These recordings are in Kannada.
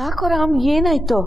ಯಾಕೋ ರಾಮ್, ಏನಾಯ್ತು?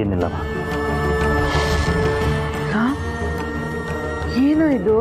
ಏನಿಲ್ಲಮ್ಮ. ಏನು ಇದು?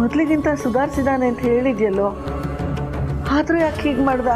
ಮೊದಲಿಗಿಂತ ಸುಧಾರಿಸಿದಾನೆ ಅಂತ ಹೇಳಿದ್ಯಲ್ಲೋ, ಆದ್ರೂ ಯಾಕೆ ಹೀಗೆ ಮಾಡ್ದ?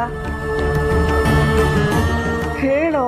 ಹೇಳೋ,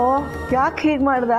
ಯಾಕೆ ಹೀಗೆ ಮಾಡ್ದ?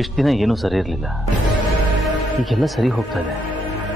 ಇಷ್ಟು ದಿನ ಏನೂ ಸರಿ ಇರಲಿಲ್ಲ, ಈಗೆಲ್ಲ ಸರಿ ಹೋಗ್ತಾ ಇದೆ.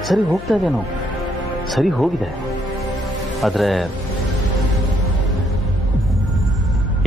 ಸರಿ ಹೋಗ್ತಾ ಇದೆನೋ, ಸರಿ ಹೋಗಿದೆ. ಆದರೆ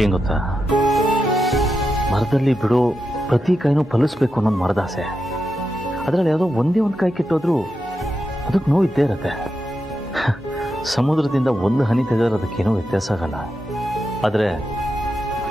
ಏನ್ ಗೊತ್ತಾ, ಮರದಲ್ಲಿ ಬಿಡೋ ಪ್ರತಿ ಕಾಯಿನೂ ಫಲಿಸ್ಬೇಕು ಅನ್ನೋದು ಮರದಾಸೆ. ಅದರಲ್ಲಿ ಯಾವುದೋ ಒಂದೇ ಒಂದು ಕಾಯಿ ಕಿತ್ತೋದ್ರೂ ಅದಕ್ಕೆ ನೋವು ಇದ್ದೇ ಇರುತ್ತೆ. ಸಮುದ್ರದಿಂದ ಒಂದು ಹನಿ ತೆಗೆಯೋದಕ್ಕೇನೂ ವ್ಯತ್ಯಾಸ ಆಗಲ್ಲ. ಆದರೆ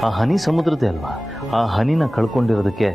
ಆ ಹನಿ ಸಮುದ್ರದ್ದೇ ಅಲ್ವಾ, ಆ ಹನಿನ ಕಳ್ಕೊಂಡಿರೋದಕ್ಕೆ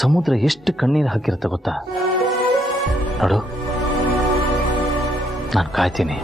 ಸಮುದ್ರ ಎಷ್ಟು ಕಣ್ಣೀರು ಹಾಕಿರುತ್ತೆ ಗೊತ್ತಾ? ನೋಡು, ನಾನು ಕಾಯ್ತೀನಿ,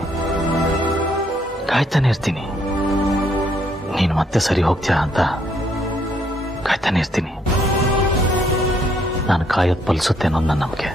ಕಾಯ್ತಾನೆ ಇರ್ತೀನಿ. ನೀನು ಮತ್ತೆ ಸರಿ ಹೋಗ್ತೀಯಾ ಅಂತ ಕಾಯ್ತಾನೆ ಇರ್ತೀನಿ. ನಾನು ಕಾಯೋದು ಫಲಿಸುತ್ತೆ ಅನ್ನೋದು ನನ್ನ ನಂಬಿಕೆ.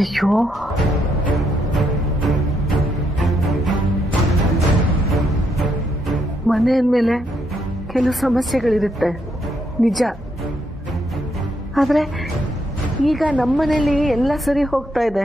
ಅಯ್ಯೋ, ಮನೆ ಅಂದಮೇಲೆ ಕೆಲವು ಸಮಸ್ಯೆಗಳಿರುತ್ತೆ, ನಿಜ. ಆದ್ರೆ ಈಗ ನಮ್ಮನೇಲಿ ಎಲ್ಲ ಸರಿ ಹೋಗ್ತಾ ಇದೆ.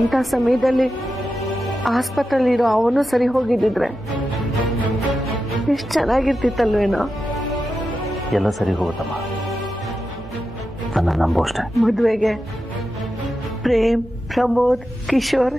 ಇಂಥ ಸಮಯದಲ್ಲಿ ಆಸ್ಪತ್ರೆಯಲ್ಲಿರೋ ಅವನು ಸರಿ ಹೋಗಿದ್ದಿದ್ರೆ ಎಷ್ಟು ಚೆನ್ನಾಗಿರ್ತಿತ್ತಲ್ವೇನೋ. ಎಲ್ಲ ಸರಿ ಹೋಗುತ್ತಮ್ಮ, ನನ್ನ ನಂಬು ಅಷ್ಟೇ. ಮದುವೆಗೆ ಪ್ರೇಮ್, ಪ್ರಮೋದ್, ಕಿಶೋರ್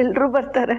ಎಲ್ರೂ ಬರ್ತಾರೆ.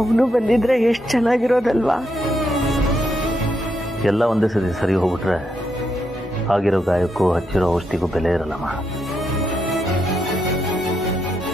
ಅವನು ಬಂದಿದ್ರೆ ಎಷ್ಟು ಚೆನ್ನಾಗಿರೋದಲ್ವಾ? ಎಲ್ಲ ಒಂದೇ ಸರಿ ಸರಿ ಹೋಗ್ಬಿಟ್ರೆ ಆಗಿರೋ ಗಾಯಕ್ಕೂ ಹಚ್ಚಿರೋ ಔಷಧಿಗೂ ಬೆಲೆ ಇರಲ್ಲಮ್ಮ.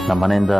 ನಮ್ಮ ಮನೆಯಿಂದ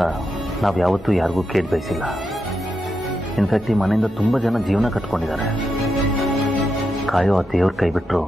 ನಾವು ಯಾವತ್ತೂ ಯಾರಿಗೂ ಕೇಳಿ ಬಯಸಿಲ್ಲ. ಇನ್ಫ್ಯಾಕ್ಟ್ ಈ ಮನೆಯಿಂದ ತುಂಬ ಜನ ಜೀವನ ಕಟ್ಕೊಂಡಿದ್ದಾರೆ. ಕಾಯೋ ಆ ದೇವ್ರ ಕೈ ಬಿಟ್ಟರು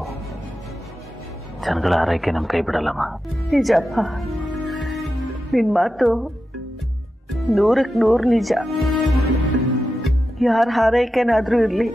ಜನಗಳ ಆರೈಕೆ ನಮ್ಮ ಕೈ ಬಿಡಲ್ಲಮ್ಮ. ನಿಜಪ್ಪ, ನಿನ್ ಮಾತು 100ಕ್ಕೆ 100 ನಿಜ. ಯಾರ ಹಾರೈಕೆನಾದ್ರೂ ಇರ್ಲಿ,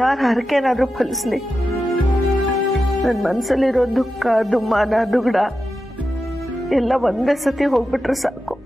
ಯಾರ ಹರಕೆನಾದ್ರೂ ಫಲಿಸ್ಲಿ, ನನ್ನ ಮನಸ್ಸಲ್ಲಿರೋ ದುಃಖ, ದುಮ್ಮಾನ, ದುಗುಡ ಎಲ್ಲ ಒಂದೇ ಸತಿ ಹೋಗ್ಬಿಟ್ರೆ ಸಾಕು.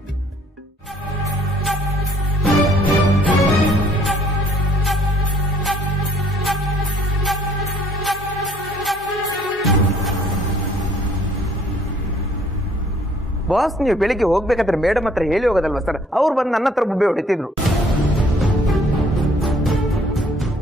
ಬಾಸ್, ನೀವು ಬೆಳಿಗ್ಗೆ ಹೋಗ್ಬೇಕಾದ್ರೆ ಮೇಡಮ್ ಹತ್ರ ಹೇಳಿ ಹೋಗೋದಲ್ವಾ ಸರ್? ಅವ್ರು ಬಂದು ನನ್ನ ಹತ್ರ ಬುಬ್ಬೆ ಹೊಡಿತಿದ್ರು.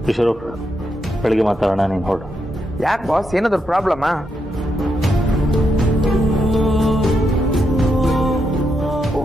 ಕಿಶೋರ್, ಬೆಳಿಗ್ಗೆ ಮಾತಾಡೋಣ, ನೀನು ಹೊರಡು. ಯಾಕೆ ಬಾಸ್, ಏನಾದ್ರು ಪ್ರಾಬ್ಲಮಾ? ಓ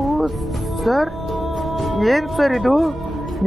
ಸರ್, ಏನ್ ಸರ್ ಇದು?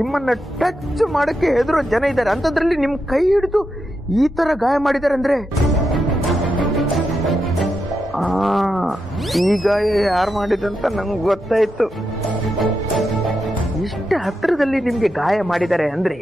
ನಿಮ್ಮನ್ನ ಟಚ್ ಮಾಡಕ್ಕೆ ಹೆದರೋ ಜನ ಇದ್ದಾರೆ, ಅಂತದ್ರಲ್ಲಿ ನಿಮ್ ಕೈ ಹಿಡಿದು ಈ ತರ ಗಾಯ ಮಾಡಿದ್ದಾರೆ ಅಂದ್ರೆ ಈ ಗಾಯ ಯಾರು ಮಾಡಿದಂತ ನಂಗೆ ಗೊತ್ತಾಯ್ತು. ಇಷ್ಟು ಹತ್ರದಲ್ಲಿ ನಿಮ್ಗೆ ಗಾಯ ಮಾಡಿದ್ದಾರೆ ಅಂದ್ರೆ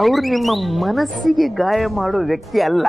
ಅವ್ರು ನಿಮ್ಮ ಮನಸ್ಸಿಗೆ ಗಾಯ ಮಾಡೋ ವ್ಯಕ್ತಿ ಅಲ್ಲ.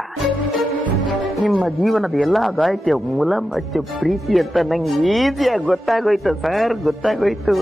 ನಿಮ್ಮ ಜೀವನದ ಎಲ್ಲಾ ಗಾಯಕ್ಕೆ ಮೂಲ ಮತ್ತು ಪ್ರೀತಿ ಅಂತ ನಂಗೆ ಈಸಿಯಾಗಿ ಗೊತ್ತಾಗೋಯ್ತು ಸರ್, ಗೊತ್ತಾಗೋಯ್ತು.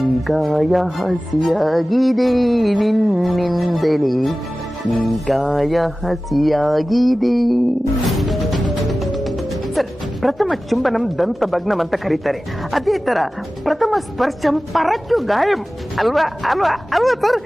ಈ ಗಾಯ ಹಸಿಯಾಗಿದೆ ನಿನ್ನಿಂದಲೇ, ಈ ಗಾಯ ಹಸಿಯಾಗಿದೆ. ಸರ್, ಪ್ರಥಮ ಚುಂಬನಂ ದಂತ ಭಗ್ನಂ ಅಂತ ಕರೀತಾರೆ. ಅದೇ ತರ ಪ್ರಥಮ ಸ್ಪರ್ಶಂ ಪರಚು ಗಾಯಂ ಅಲ್ವಾ ಅಲ್ವಾ ಅಲ್ವಾ ಸರ್?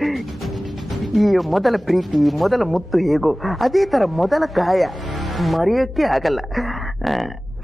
ಈ ಮೊದಲ ಪ್ರೀತಿ, ಮೊದಲ ಮುತ್ತು ಹೇಗೋ ಅದೇ ತರ ಮೊದಲ ಗಾಯ ಮರೆಯೋಕ್ಕೆ ಆಗಲ್ಲ.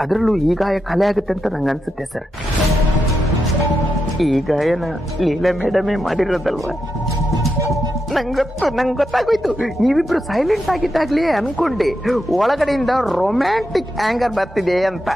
ಅದರಲ್ಲೂ ಈ ಗಾಯ ಕಲೆ ಆಗುತ್ತೆ ಅಂತ ನಂಗೆ ಅನ್ಸುತ್ತೆ ಸರ್. ಈ ಗಾಯನ ಲೀಲಾ ಮೇಡಮೇ ಮಾಡಿರೋದಲ್ವಾ? ನಂಗೆ ಗೊತ್ತಾಗೋಯ್ತು. ನೀವಿಬ್ರು ಸೈಲೆಂಟ್ ಆಗಿದ್ದಾಗ್ಲೇ ಅನ್ಕೊಂಡೆ ಒಳಗಡೆಯಿಂದ ರೊಮ್ಯಾಂಟಿಕ್ ಆಂಗರ್ ಬರ್ತಿದೆ ಅಂತ.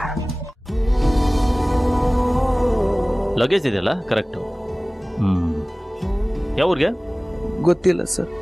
ಲಗೇಜ್ ಇದೆಯಲ್ಲ, ಕರೆಕ್ಟು. ಯಾವ್ರಿಗೆ ಗೊತ್ತಿಲ್ಲ ಸರ್.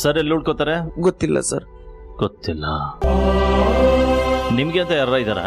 ಸರ್ ಎಲ್ಲಿ ಉಳ್ಕೋತಾರೆ? ಗೊತ್ತಿಲ್ಲ ಸರ್. ಗೊತ್ತಿಲ್ಲ. ನಿಮ್ಗೆ ಅಂತ ಯಾರ ಇದ್ದಾರಾ?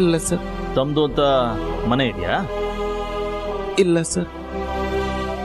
ಇಲ್ಲ ಸರ್. ತಮ್ದು ಅಂತ ಮನೆ ಇದೆಯಾ? ಇಲ್ಲ ಸರ್.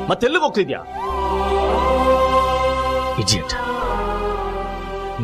ಮತ್ತೆಲ್ಲಿಗೆ ಹೋಗ್ತಿದ್ಯಾ? ಇಡಿಯಟ್.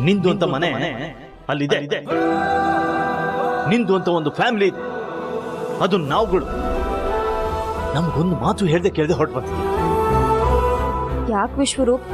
ನಿಂದು ಅಂತ ಮನೆ ಅಲ್ಲಿದೆ, ನಿಂದು ಅಂತ ಒಂದು ಫ್ಯಾಮಿಲಿ ಇದೆ, ಅದು ನಾವುಗಳು. ನಮಗೊಂದು ಮಾತು ಹೇಳ್ದೆ ಕೇಳ್ದೆ ಹೊರಟು ಬರ್ತೀವಿ. ಯಾಕೆ ವಿಶ್ವರೂಪ್,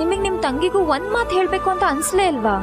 ನಿಮಗೆ ನಿಮ್ಮ ತಂಗಿಗೂ ಒಂದ್ ಮಾತು ಹೇಳ್ಬೇಕು ಅಂತ ಅನ್ಸ್ಲೇ ಅಲ್ವಾ?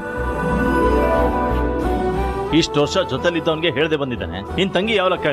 ಇಷ್ಟು ವರ್ಷ ಜೊತೆಲಿದ್ದವನ್ಗೆ ಹೇಳ್ದೆ ಬಂದಿದ್ದಾನೆ. ನಿನ್ ತಂಗಿ ಯಾವ ಲೆಕ್ಕ?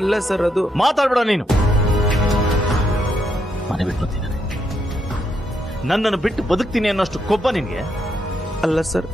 ಇಲ್ಲ ಸರ್, ಅದು ಮಾತಾಡ್ಬೇಡ ನೀನು. ಮನೆ ಬಿಟ್ಟು ಬರ್ತಿದ್ದಾನೆ. ನನ್ನನ್ನು ಬಿಟ್ಟು ಬದುಕ್ತೀನಿ ಅನ್ನೋಷ್ಟು ಕೊಬ್ಬ ನಿನ್ಗೆ? ಅಲ್ಲ ಸರ್,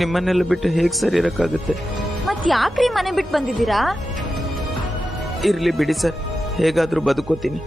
ನಿಮ್ಮನ್ನೆಲ್ಲ ಬಿಟ್ಟು ಹೇಗೆ ಸರ್ ಇರಕ್ಕಾಗುತ್ತೆ? ಮತ್ ಯಾಕ್ರಿ ಮನೆ ಬಿಟ್ಟು ಬಂದಿದ್ದೀರಾ? ಇರ್ಲಿ ಬಿಡಿ ಸರ್, ಹೇಗಾದ್ರೂ ಬದುಕೋತೀನಿ.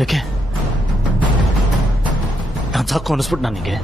ಯಾಕೆ? ನಾನು ಸಾಕು ಅನಿಸ್ಬಿಟ್ಟು ನನಗೆ.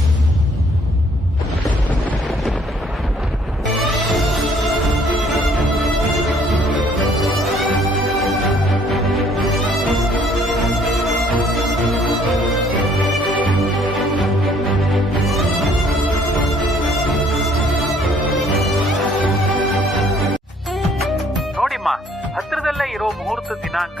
ನೋಡಿಮ್ಮ, ಹತ್ರದಲ್ಲೇ ಇರೋ ಮುಹೂರ್ತ ದಿನಾಂಕ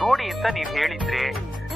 ನೋಡಿ ಅಂತ ನೀವ್ ಹೇಳಿದ್ರೆ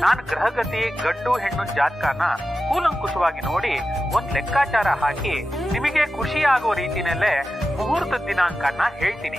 ನಾನು ಗ್ರಹಗತಿ ಗಂಡು ಹೆಣ್ಣು ಜಾತಕನ ಕೂಲಂಕುಷವಾಗಿ ನೋಡಿ ಒಂದ್ ಲೆಕ್ಕಾಚಾರ ಹಾಕಿ ನಿಮಗೆ ಖುಷಿ ಆಗೋ ರೀತಿನಲ್ಲೇ ಮುಹೂರ್ತ ದಿನಾಂಕನ ಹೇಳ್ತೀನಿ.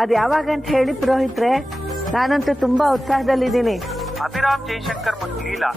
ಅದ್ ಯಾವಾಗಂತ ಹೇಳಿ ಪುರೋಹಿತ್ರೆ, ನಾನಂತೂ ತುಂಬಾ ಉತ್ಸಾಹದಲ್ಲಿದ್ದೀನಿ. ಅಭಿರಾಮ್ ಜಯಶಂಕರ್ ಮತ್ತು ಲೀಲಾ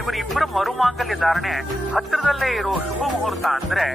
ಇವರಿಬ್ಬರ ಮರುಮಾಂಗಲ್ಯ ಧಾರಣೆ ಹತ್ರದಲ್ಲೇ ಇರೋ ಶುಭ ಮುಹೂರ್ತ ಅಂದ್ರೆ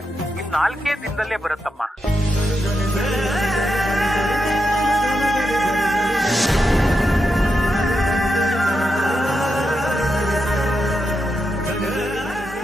ಇನ್ 4 ದಿನದಲ್ಲೇ ಬರುತ್ತಮ್ಮ.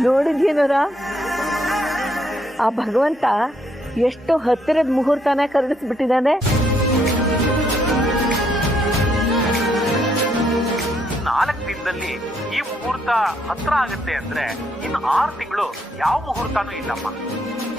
ನೋಡಿದ್ಯೇನೋರ, ಆ ಭಗವಂತ ಎಷ್ಟು ಹತ್ತಿರದ ಮುಹೂರ್ತನ ಕರೆದಿಸ್ಬಿಟ್ಟಿದ್ದಾನೆ. 4 ದಿನದಲ್ಲಿ ಈ ಮುಹೂರ್ತ ಹತ್ರ ಆಗುತ್ತೆ ಅಂದ್ರೆ ಇನ್ನು 6 ತಿಂಗಳು ಯಾವ ಮುಹೂರ್ತನೂ ಇಲ್ಲಮ್ಮ.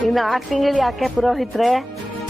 ಇನ್ನು 6 ತಿಂಗಳು ಯಾಕೆ ಪುರೋಹಿತ್ರೆ?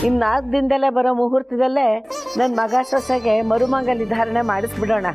ಇನ್ನು 4 ದಿನದಲ್ಲೇ ಬರೋ ಮುಹೂರ್ತದಲ್ಲೇ ನನ್ನ ಮಗ ಸೊಸೆಗೆ ಮರುಮಂಗಲ್ಯ ಧಾರಣೆ ಮಾಡಿಸ್ಬಿಡೋಣ.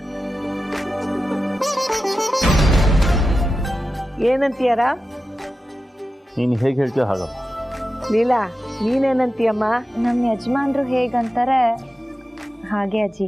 ಏನಂತೀಯಾರ? ನೀನು ಹೇಗೆ ಹೇಳ್ತೀಯ ಹಾಗಮ್ಮ. ಲೀಲಾ, ನೀನೇನಂತೀಯಮ್ಮ? ನಮ್ಮ ಯಜಮಾನ್ರು ಹೇಗಂತಾರೆ ಹಾಗೆ ಅಜ್ಜಿ.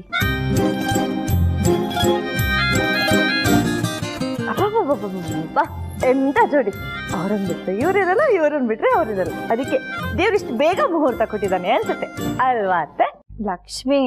ಎಂತ ಜೋಡಿ, ಅವ್ರನ್ನ ಬಿಟ್ರೆ ಇವ್ರಿರಲ್ಲ, ಇವ್ರನ್ನ ಬಿಟ್ರೆ ಅವ್ರಿರಲ್ಲ. ಅದಕ್ಕೆ ದೇವ್ರಿಷ್ಟು ಬೇಗ ಮುಹೂರ್ತ ಕೊಟ್ಟಿದ್ದಾನೆ ಅನ್ಸುತ್ತೆ ಅಲ್ವಾ ಅತ್ತೆ? ಲಕ್ಷ್ಮಿ,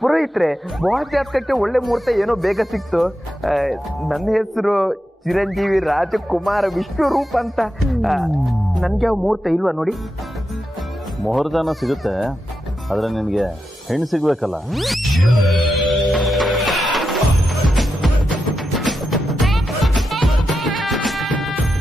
ಪುರೋಹಿತ್ರೆ, ಜಾತಕಕ್ಕೆ ಒಳ್ಳೆ ಮುಹೂರ್ತ ಏನೋ ಬೇಗ ಸಿಕ್ತು. ನನ್ನ ಹೆಸರು ಚಿರಂಜೀವಿ ರಾಜಕುಮಾರ ವಿಶ್ವರೂಪ್ ಅಂತ. ನನ್ಗೆ ಯಾವ ಮುಹೂರ್ತ ಇಲ್ವಾ ನೋಡಿ? ಮುಹೂರ್ತನ ಸಿಗುತ್ತೆ, ಆದ್ರೆ ನಿನಗೆ ಹೆಣ್ಣು ಸಿಗ್ಬೇಕಲ್ಲ.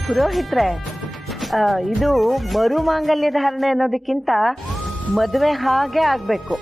ಪುರೋಹಿತ್ರೆ, ಇದು ಮರುಮಾಂಗಲ್ಯ ಧಾರಣೆ ಅನ್ನೋದಕ್ಕಿಂತ ಮದುವೆ ಹಾಗೆ ಆಗ್ಬೇಕು.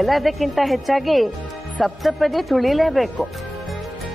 ಎಲ್ಲದಕ್ಕಿಂತ ಹೆಚ್ಚಾಗಿ ಸಪ್ತಪದಿ ತುಳಿಲೇಬೇಕು.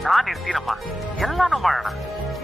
ನಾನಿರ್ತೀನಮ್ಮ, ಎಲ್ಲಾನು ಮಾಡೋಣ,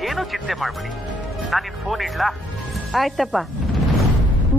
ಏನೂ ಚಿಂತೆ ಮಾಡ್ಬೇಡಿ. ನಾನಿನ್ ಫೋನ್ ಇಡ್ಲಾ? ಆಯ್ತಪ್ಪ.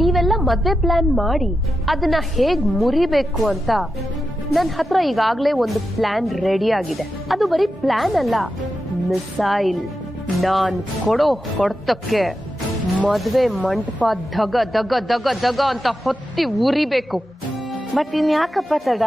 ನೀವೆಲ್ಲ ಮದ್ವೆ ಪ್ಲಾನ್ ಮಾಡಿ ಅದನ್ನ ಹೇಗ್ ಮುರಿಬೇಕು ಅಂತ ನನ್ನ ಹತ್ರ ಈಗಾಗಲೇ ಒಂದು ಪ್ಲಾನ್ ರೆಡಿ ಆಗಿದೆ. ಅದು ಬರೀ ಪ್ಲಾನ್ ಅಲ್ಲ, ಮಿಸೈಲ್. ನಾನ್ ಕೊಡೋ ಹೊಡೆತಕ್ಕೆ ಮದ್ವೆ ಮಂಟಪ ದಗ ದಗ ದಗ ದಗ ಅಂತ ಹೊತ್ತಿ ಉರಿಬೇಕು. ಮತ್ತಿನ್ಯಾಕಪ್ಪ ತಡ?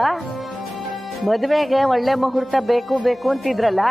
ಮದುವೆಗೆ ಒಳ್ಳೆ ಮುಹೂರ್ತ ಬೇಕು ಬೇಕು ಅಂತಿದ್ರಲ್ಲ,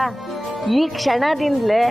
ಈ ಕ್ಷಣದಿಂದಲೇ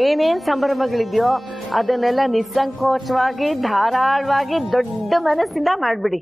ಏನೇನ್ ಸಂಭ್ರಮಗಳಿದೆಯೋ ಅದನ್ನೆಲ್ಲ ನಿಸ್ಸಂಕೋಚವಾಗಿ ಧಾರಾಳವಾಗಿ ದೊಡ್ಡ ಮನಸ್ಸಿಂದ ಮಾಡ್ಬಿಡಿ.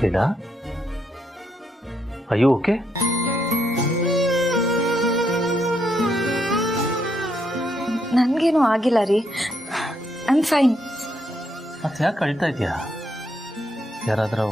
ಲೀಲಾ, ಅಯ್ಯೋ ಓಕೆ? ನನ್ಗೇನು ಆಗಿಲ್ಲ ರೀ, ಐ ಆಮ್ ಫೈನ್. ಮತ್ತೆ ಯಾಕೆ ಅಳ್ತಾ ಇದೆಯಾ? ಯಾರಾದ್ರೂ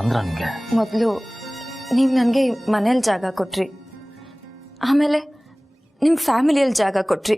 ಅಂದ್ರ ನಿಮಗೆ? ಮೊದಲು ನೀವು ನನಗೆ ಮನೇಲಿ ಜಾಗ ಕೊಟ್ರಿ, ಆಮೇಲೆ ನಿಮ್ಮ ಫ್ಯಾಮಿಲಿಯಲ್ಲಿ ಜಾಗ ಕೊಟ್ರಿ,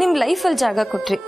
ನಿಮ್ಮ ಲೈಫಲ್ಲಿ ಜಾಗ ಕೊಟ್ರಿ.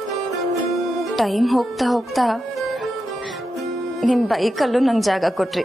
ಟೈಮ್ ಹೋಗ್ತಾ ಹೋಗ್ತಾ ನಿಮ್ಮ ಬೈಕಲ್ಲೂ ನಂಗೆ ಜಾಗ ಕೊಟ್ರಿ.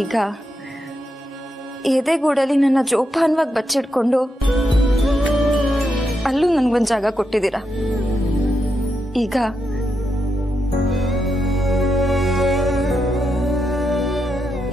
ಈಗ ಎದೆಗೂಡಲ್ಲಿ ನನ್ನ ಜೋಪಾನವಾಗಿ ಬಚ್ಚಿಟ್ಕೊಂಡು ಅಲ್ಲೂ ನನಗೊಂದು ಜಾಗ ಕೊಟ್ಟಿದ್ದೀರಾ. ಈಗ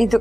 ಇದು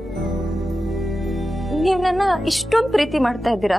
ನೀವು ನನ್ನ ಇಷ್ಟೊಂದು ಪ್ರೀತಿ ಮಾಡ್ತಾ ಇದ್ದೀರಾ,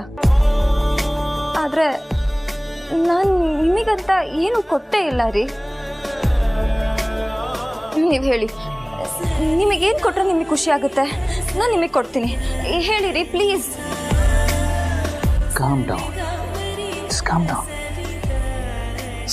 ಆದ್ರೆ ನಾನು ನಿಮಗಂತ ಏನು ಕೊಟ್ಟೇ ಇಲ್ಲ ರೀ. ನೀವು ಹೇಳಿ, ನಿಮಗೇನು ಕೊಟ್ರೆ ನಿಮಗೆ ಖುಷಿ ಆಗುತ್ತೆ? ನಾನು ನಿಮಗೆ ಕೊಡ್ತೀನಿ. ಹೇಳಿರಿ please. Calm down, calm down.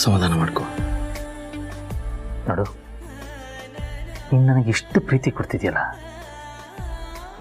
ಸಮಾಧಾನ ಮಾಡ್ಕೊ. ನೋಡು, ನೀನು ನನಗೆ ಇಷ್ಟು ಪ್ರೀತಿ ಕೊಡ್ತಿದ್ಯಲ್ಲ,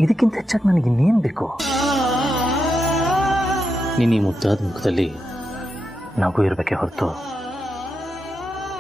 ಇದಕ್ಕಿಂತ ಹೆಚ್ಚಾಗಿ ನನಗೆ ಇನ್ನೇನು ಬೇಕು? ನೀನು ಈ ಮುದ್ದಾದ ಮುಖದಲ್ಲಿ ನಗು ಇರಬೇಕೆ ಹೊರತು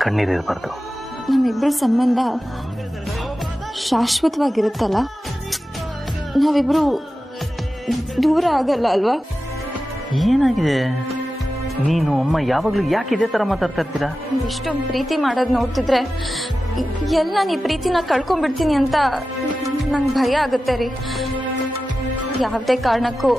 ಕಣ್ಣೀರಿರಬಾರ್ದು. ನಮ್ಮಿಬ್ಬರ ಸಂಬಂಧ ಶಾಶ್ವತವಾಗಿರುತ್ತಲ್ಲ, ನಾವಿಬ್ರು ದೂರ ಆಗಲ್ಲ ಅಲ್ವಾ? ಏನಾಗಿದೆ? ನೀನು ಅಮ್ಮ ಯಾವಾಗಲೂ ಯಾಕೆ ಇದೇ ಥರ ಮಾತಾಡ್ತಾ ಇರ್ತೀರಾ? ನೀವು ಇಷ್ಟೊಂದು ಪ್ರೀತಿ ಮಾಡೋದು ನೋಡ್ತಿದ್ರೆ ಎಲ್ಲ ನೀ ಪ್ರೀತಿನ ಕಳ್ಕೊಂಡ್ಬಿಡ್ತೀನಿ ಅಂತ ನಂಗೆ ಭಯ ಆಗುತ್ತೆ ರೀ. ಯಾವುದೇ ಕಾರಣಕ್ಕೂ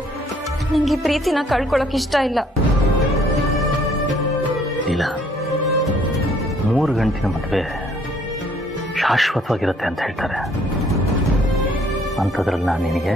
ನಂಗೆ ಈ ಪ್ರೀತಿನ ಕಳ್ಕೊಳಕ್ ಇಷ್ಟ ಇಲ್ಲ. ಇಲ್ಲ, 3 ಗಂಟಿನ ಮದುವೆ ಶಾಶ್ವತವಾಗಿರುತ್ತೆ ಅಂತ ಹೇಳ್ತಾರೆ. ಅಂಥದ್ರಲ್ಲಿ ನಾನು ನಿನಗೆ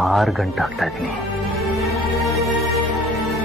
6 ಗಂಟೆ ಹಾಕ್ತಾ ಇದ್ದೀನಿ.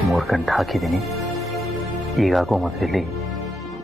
3 ಗಂಟೆ ಹಾಕಿದ್ದೀನಿ. ಈಗಾಗೋ ಮದುವೆಯಲ್ಲಿ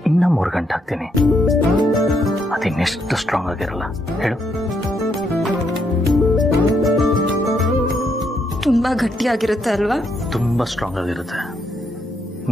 ಇನ್ನೂ 3 ಗಂಟೆ ಹಾಕ್ತೀನಿ. ಅದಿನ್ನೆಷ್ಟು ಸ್ಟ್ರಾಂಗ್ ಆಗಿರಲ್ಲ ಹೇಳು? ತುಂಬಾ ಗಟ್ಟಿಯಾಗಿರುತ್ತೆ ಅಲ್ವಾ? ತುಂಬ ಸ್ಟ್ರಾಂಗ್ ಆಗಿರುತ್ತೆ.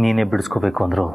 ನೀನೇ ಬಿಡಿಸ್ಕೋಬೇಕು ಅಂದ್ರು.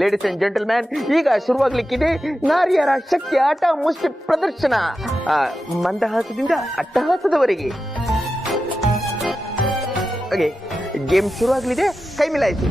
ಲೇಡೀಸ್ ಅಂಡ್ ಜೆಂಟಲ್ಮ್ಯಾನ್, ಈಗ ಶುರುವಾಗ್ಲಿಕ್ಕಿದೆ ನಾರಿಯರ ಶಕ್ತಿ ಆಟ ಮುಷ್ಟಿ ಪ್ರದರ್ಶನ. ಮಂದಹಾಸದಿಂದ ಅಟ್ಟಹಾಸದವರೆಗೆ ಗೇಮ್ ಶುರುವಾಗಲಿದೆ. ಕೈ ಮಿಲಾಯಿಸಿ.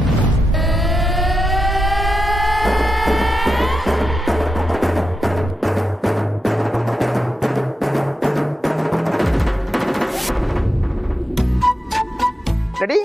ರೆಡಿ?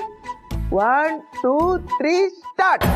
1, 2, 3 ಸ್ಟಾರ್ಟ್.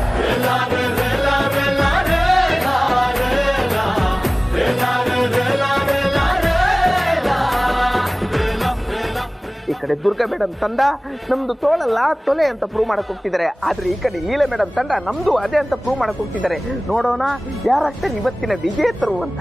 ಈ ಕಡೆ ದುರ್ಗಾ ಮೇಡಮ್ ತಂಡ ನಮ್ದು ತೋಳಲ್ಲ ತೊಲೆ ಅಂತ ಪ್ರೂವ್ ಮಾಡಕ್ ಹೋಗ್ತಿದ್ದಾರೆ. ಆದ್ರೆ ಈ ಕಡೆ ಲೀಲಾ ಮೇಡಮ್ ತಂಡ ನಮ್ದು ಅದೇ ಅಂತ ಪ್ರೂವ್ ಮಾಡಕ್ ಹೋಗ್ತಿದ್ದಾರೆ. ನೋಡೋಣ ಯಾರಾಗ್ತಾರೆ ಇವತ್ತಿನ ವಿಜೇತರು ಅಂತ.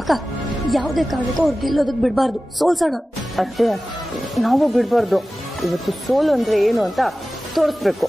ಅಕ್ಕ, ಯಾವುದೇ ಕಾರಣಕ್ಕೂ ಅವ್ರು ಗೆಲ್ಲೋದಕ್ಕೆ ಬಿಡಬಾರ್ದು, ಸೋಲ್ಸೋಣ. ಅಷ್ಟೇ, ನಾವು ಬಿಡಬಾರ್ದು. ಇವತ್ತು ಸೋಲು ಅಂದ್ರೆ ಏನು ಅಂತ ತೋರಿಸ್ಬೇಕು.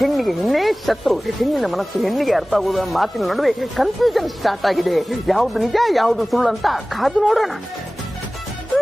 ಹೆಣ್ಣಿಗೆ ಹೆಣ್ಣೇ ಶತ್ರು. ಹೆಣ್ಣಿನ ಮನಸ್ಸು ಹೆಣ್ಣಿಗೆ ಅರ್ಥ ಆಗುವ ಮಾತಿನ ನಡುವೆ ಕನ್ಫ್ಯೂಷನ್ ಸ್ಟಾರ್ಟ್ ಆಗಿದೆ. ಯಾವುದು ನಿಜ ಯಾವುದು ಸುಳ್ಳು ಅಂತ ಕಾದು ನೋಡೋಣ.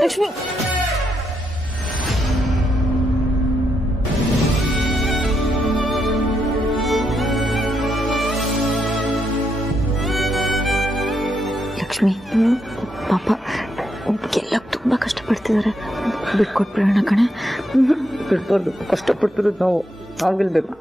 ಲಕ್ಷ್ಮಿ, ಲಕ್ಷ್ಮಿ, ಪಾಪ ಗೆಲ್ಲಕ್ಕೆ ತುಂಬಾ ಕಷ್ಟಪಡ್ತಿದ್ದಾರೆ, ಬಿಟ್ಕೊಟ್ಬಿಡೋಣ ಕಣೆ. ಬಿಡ್ಬಾರ್ದು. ಕಷ್ಟಪಡ್ತಿರೋದು ನಾವು ಗೆಲ್ಬೇಕು.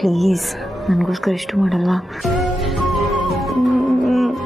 ಪ್ಲೀಸ್, ನನಗೋಸ್ಕರ ಇಷ್ಟು ಮಾಡಲ್ವಾ?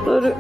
ಸರಿ.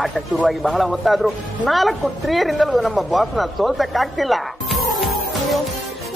ಆಟ ಶುರುವಾಗಿ ಬಹಳ ಹೊತ್ತಾದ್ರೂ 4 ಸ್ತ್ರೀಯರಿಂದಲೂ ನಮ್ಮ ಬಾಸ್ನ ಸೋಲ್ಸಕ್ಕಾಗ್ತಿಲ್ಲ.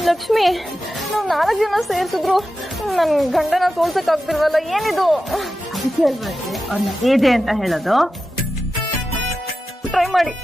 ಲಕ್ಷ್ಮಿ, ನಾವು 4 ಜನ ಸೇರ್ಸಿದ್ರು ನನ್ನ ಗಂಡನ ಸೋಲ್ಸಕ್ಕಾಗ್ತಿಲ್ವಲ್ಲ, ಏನಿದು? ಅದಕ್ಕೆ ಅಲ್ವಾ ಅವ್ರನ್ನ ಇದೆ ಅಂತ ಹೇಳೋದು. ಟ್ರೈ ಮಾಡಿ.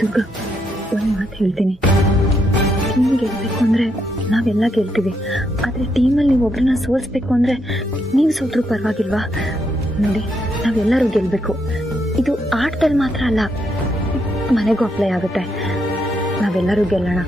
ದುರ್ಗಾ, ಒಂದು ಮಾತು ಹೇಳ್ತೀನಿ. ಟೀಮ್ ಗೆಲ್ಬೇಕು ಅಂದ್ರೆ ನಾವೆಲ್ಲ ಗೆಲ್ತೀವಿ, ಆದ್ರೆ ಟೀಮಲ್ಲಿ ನೀವು ಒಬ್ರನ್ನ ಸೋಲ್ಸ್ಬೇಕು ಅಂದ್ರೆ ನೀವು ಸೋತ್ರೂ ಪರವಾಗಿಲ್ವಾ? ನೋಡಿ, ನಾವೆಲ್ಲರೂ ಗೆಲ್ಬೇಕು. ಇದು ಆಟದಲ್ಲಿ ಮಾತ್ರ ಅಲ್ಲ, ಮನೆಗೂ ಅಪ್ಲೈ ಆಗುತ್ತೆ. ನಾವೆಲ್ಲರೂ ಗೆಲ್ಲೋಣ.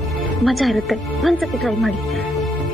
ಮಜಾ ಇರುತ್ತೆ. ಒಂದ್ಸತಿ ಟ್ರೈ ಮಾಡಿ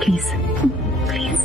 ಪ್ಲೀಸ್ ಪ್ಲೀಸ್.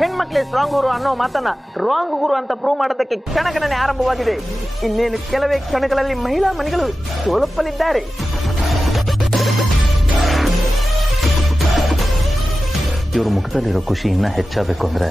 ಹೆಣ್ಮಕ್ಳೇ ಸ್ಟ್ರಾಂಗ್ ಗುರು ಅನ್ನೋ ಮಾತನ್ನ ರಾಂಗ್ ಗುರು ಅಂತ ಪ್ರೂವ್ ಮಾಡೋದಕ್ಕೆ ಕ್ಷಣಗಣನೆ ಆರಂಭವಾಗಿದೆ. ಇನ್ನೇನು ಕೆಲವೇ ಕ್ಷಣಗಳಲ್ಲಿ ಮಹಿಳಾ ಮನೆಗಳು ಸೋಲಪ್ಪಲಿದ್ದಾರೆ. ಇವ್ರ ಮುಖದಲ್ಲಿರೋ ಖುಷಿ ಇನ್ನೂ ಹೆಚ್ಚಾಗಬೇಕು ಅಂದರೆ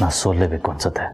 ನಾ ಸೋಲ್ಲೇಬೇಕು ಅನ್ಸುತ್ತೆ.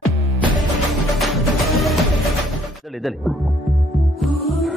ಇದಳಿ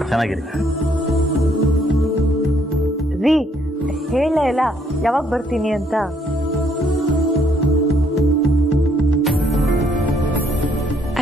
ಚೆನ್ನಾಗಿರಿ. ರೀ ಹೇಳಲೇ ಇಲ್ಲ ಯಾವಾಗ ಬರ್ತೀನಿ ಅಂತ.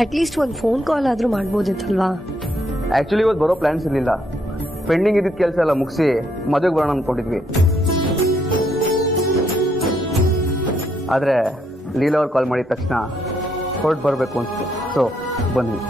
ಅಟ್ಲೀಸ್ಟ್ ಒಂದು ಫೋನ್ ಕಾಲ್ ಆದ್ರೂ ಮಾಡ್ಬೋದಿತ್ತಲ್ವಾ? ಆಕ್ಚುಲಿ ಇವತ್ತು ಬರೋ ಪ್ಲಾನ್ಸ್ ಇರಲಿಲ್ಲ. ಪೆಂಡಿಂಗ್ ಇದ್ದಿದ್ದ ಕೆಲಸ ಎಲ್ಲ ಮುಗಿಸಿ ಮದುವೆಗೆ ಬರೋಣ ಅಂದ್ಕೊಂಡಿದ್ವಿ. ಆದರೆ ಲೀಲಾ ಅವ್ರು ಕಾಲ್ ಮಾಡಿದ ತಕ್ಷಣ ಹೊರಟು ಬರಬೇಕು ಅನಿಸ್ತು. ಸೊ ಬಂದ್ವಿ.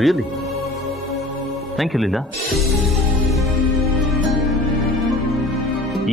Really thank you Leela.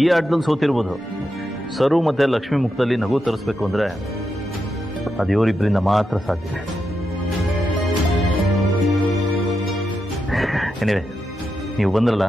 ಈ ಆಟದಲ್ಲಿ ಸೋತಿರ್ಬೋದು. ಸರು ಮತ್ತೆ ಲಕ್ಷ್ಮಿ ಮುಖದಲ್ಲಿ ನಗು ತರಿಸ್ಬೇಕು ಅಂದರೆ ಅದು ಇವರಿಬ್ಬರಿಂದ ಮಾತ್ರ ಸಾಧ್ಯ. ಏನಿವೆ ನೀವು ಬಂದ್ರಲ್ಲ,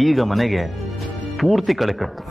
ಈಗ ಮನೆಗೆ ಪೂರ್ತಿ ಕಳೆ ಕಟ್ಟು.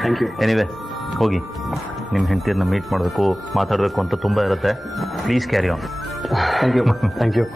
Thank you. ಏನಿವೆ ಹೋಗಿ ನಿಮ್ಮ ಹೆಂಡತಿಯನ್ನ ಮೀಟ್ ಮಾಡಬೇಕು, ಮಾತಾಡಬೇಕು ಅಂತ ತುಂಬ ಇರುತ್ತೆ. Please carry on. Thank you. Thank you.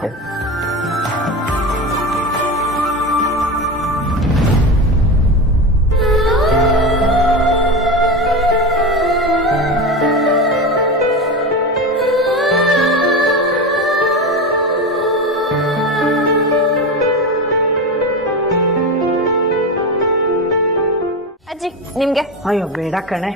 ಅಜ್ಜಿ ನಿಮ್ಗೆ. ಅಯ್ಯೋ ಬೇಡ ಕಣೆ,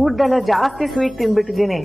ಊಟದಲ್ಲ ಜಾಸ್ತಿ ಸ್ವೀಟ್ ತಿನ್ಬಿಟ್ಟಿದ್ದೀನಿ.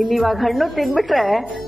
ಇನ್ನು ಇವಾಗ ಹಣ್ಣು ತಿನ್ಬಿಟ್ರೆ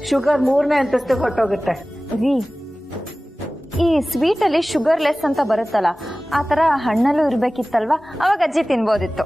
ಶುಗರ್ 3ನೇ ಅಂತಸ್ತಿಗೆ ಹೊಟ್ಟೋಗುತ್ತೆ. ರೀ ಈ ಸ್ವೀಟ್ ಅಲ್ಲಿ ಶುಗರ್ ಲೆಸ್ ಅಂತ ಬರುತ್ತಲ್ಲ, ಆ ತರ ಹಣ್ಣಲ್ಲೂ ಇರ್ಬೇಕಿತ್ತಲ್ವಾ? ಅವಾಗ ಅಜ್ಜಿ ತಿನ್ಬೋದಿತ್ತು.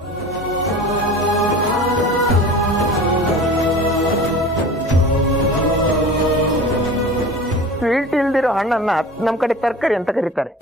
ಸ್ವೀಟ್ ಇಲ್ದಿರೋ ಹಣ್ಣನ್ನ ನಮ್ಮ ಕಡೆ ತರಕಾರಿ ಅಂತ ಕರೀತಾರೆ.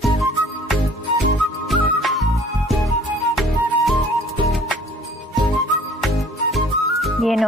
ಏನು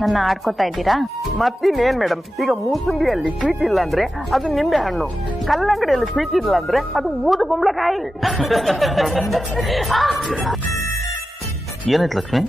ನನ್ನ ಆಡ್ಕೋತಾ ಇದ್ದೀರಾ? ಮತ್ತಿನ್ನೇನ್ ಮೇಡಮ್, ಈಗ ಮೂಸಂಬಿಯಲ್ಲಿ ಸ್ವೀಟ್ ಇಲ್ಲ ಅಂದ್ರೆ ಅದು ನಿಂಬೆ ಹಣ್ಣು, ಕಲ್ಲಂಗಡಿಯಲ್ಲಿ ಸ್ವೀಟ್ ಇಲ್ಲ ಅಂದ್ರೆ ಅದು ಊದು ಕುಂಬಳಕಾಯಿ. ಏನಾಯ್ತು ಲಕ್ಷ್ಮಿ?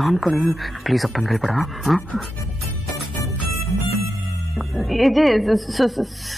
ನಾನು ಕಣೆ, ಪ್ಲೀಸ್ ಅಪ್ಪನ ಕೈಪಡ. ಇದು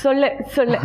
ಸೊಳ್ಳೆ ಸೊಳ್ಳೆ.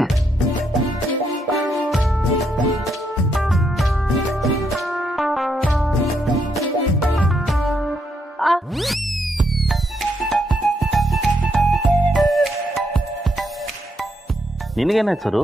ನಿನಗೇನಾಯ್ತು ಸರು?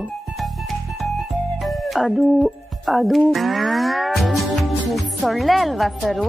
ಅದು ಅದು ಸೊಳ್ಳೆ ಅಲ್ವಾ ಸರು?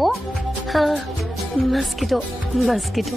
ಹಾ, ಮಸ್ಕಿಟೋ ಮಸ್ಕಿಟೋ.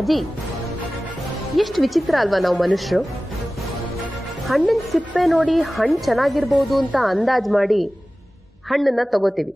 ಅಜ್ಜಿ, ಎಷ್ಟು ವಿಚಿತ್ರ ಅಲ್ವಾ ನಾವು ಮನುಷ್ಯರು. ಹಣ್ಣಿನ ಸಿಪ್ಪೆ ನೋಡಿ ಹಣ್ಣು ಚೆನ್ನಾಗಿರ್ಬೋದು ಅಂತ ಅಂದಾಜ್ ಮಾಡಿ ಹಣ್ಣನ್ನ ತಗೋತೀವಿ.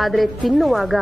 ಆದ್ರೆ ತಿನ್ನುವಾಗ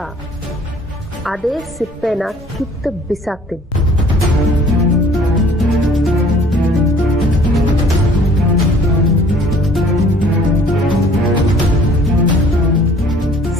ಅದೇ ಸಿಪ್ಪೆನ ಕಿತ್ತು ಬಿಸಾಕ್ತೀವಿ.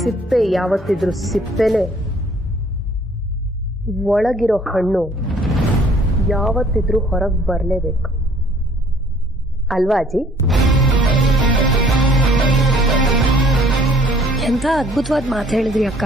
ಸಿಪ್ಪೆ ಯಾವತ್ತಿದ್ರು ಸಿಪ್ಪೆನೆ, ಒಳಗಿರೋ ಹಣ್ಣು ಯಾವತ್ತಿದ್ರೂ ಹೊರಗೆ ಬರಲೇಬೇಕು ಅಲ್ವಾ ಅಜ್ಜಿ? ಎಂಥ ಅದ್ಭುತವಾದ ಮಾತು ಹೇಳಿದ್ರಿ ಅಕ್ಕ.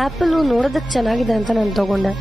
ಆ್ಯಪಲ್ ನೋಡೋದಕ್ಕೆ ಚೆನ್ನಾಗಿದೆ ಅಂತ ನಾನು ತಗೊಂಡೆ,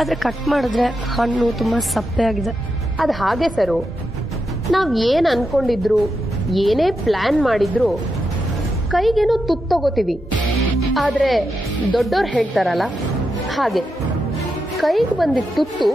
ಆದರೆ ಕಟ್ ಮಾಡಿದ್ರೆ ಹಣ್ಣು ತುಂಬ ಸಪ್ಪೆ ಆಗಿದೆ. ಅದು ಹಾಗೆ ಸರು, ನಾವು ಏನು ಅನ್ಕೊಂಡಿದ್ರು ಏನೇ ಪ್ಲಾನ್ ಮಾಡಿದ್ರು ಕೈಗೇನೋ ತುತ್ತು ತಗೋತೀವಿ. ಆದರೆ ದೊಡ್ಡೋರು ಹೇಳ್ತಾರಲ್ಲ ಹಾಗೆ, ಕೈಗೆ ಬಂದಿದ್ದ ತುತ್ತು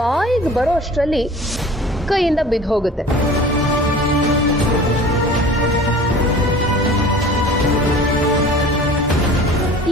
ಬಾಯಿಗೆ ಬರೋ ಅಷ್ಟರಲ್ಲಿ ಕೈಯಿಂದ ಬಿದ್ದು ಹೋಗುತ್ತೆ.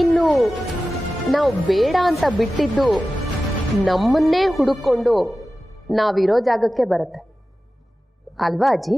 ಇನ್ನು ನಾವು ಬೇಡ ಅಂತ ಬಿಟ್ಟಿದ್ದು ನಮ್ಮನ್ನೇ ಹುಡುಕೊಂಡು ನಾವಿರೋ ಜಾಗಕ್ಕೆ ಬರುತ್ತೆ ಅಲ್ವಾ ಅಜ್ಜಿ?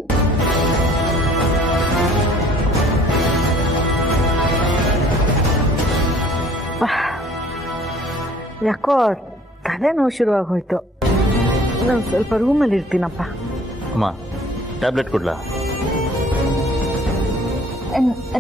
ಯಾಕೋ ತಲೆನೋವು ಶುರುವಾಗಿ ಹೋಯ್ತು. ನಾನು ಸ್ವಲ್ಪ ರೂಮಲ್ಲಿ ಇರ್ತೀನಪ್ಪ. ಅಮ್ಮ ಟ್ಯಾಬ್ಲೆಟ್ ಕೊಡ್ಲಾ?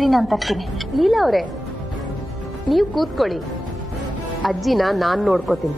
ರೀ ನಾನು ತರ್ತೀನಿ. ಲೀಲಾ ಅವರೇ, ನೀವು ಕೂತ್ಕೊಳ್ಳಿ, ಅಜ್ಜಿನ ನಾನು ನೋಡ್ಕೋತೀನಿ.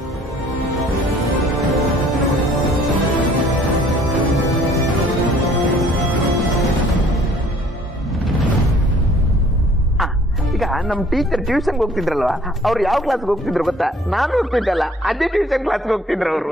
ಈಗ ನಮ್ಮ ಟೀಚರ್ ಟ್ಯೂಷನ್ಗೆ ಹೋಗ್ತಿದ್ರಲ್ವಾ, ಅವ್ರು ಯಾವ ಕ್ಲಾಸ್ಗೆ ಹೋಗ್ತಿದ್ರು ಗೊತ್ತಾ? ನಾನು ಹೋಗ್ತಿದ್ದಲ್ಲ, ಅದೇ ಟ್ಯೂಷನ್ ಕ್ಲಾಸ್ಗೆ ಹೋಗ್ತಿದ್ರು ಅವರು.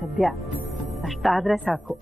ಸದ್ಯ ಅಷ್ಟಾದ್ರೆ ಸಾಕು.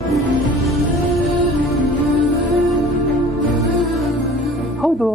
ಹೌದು,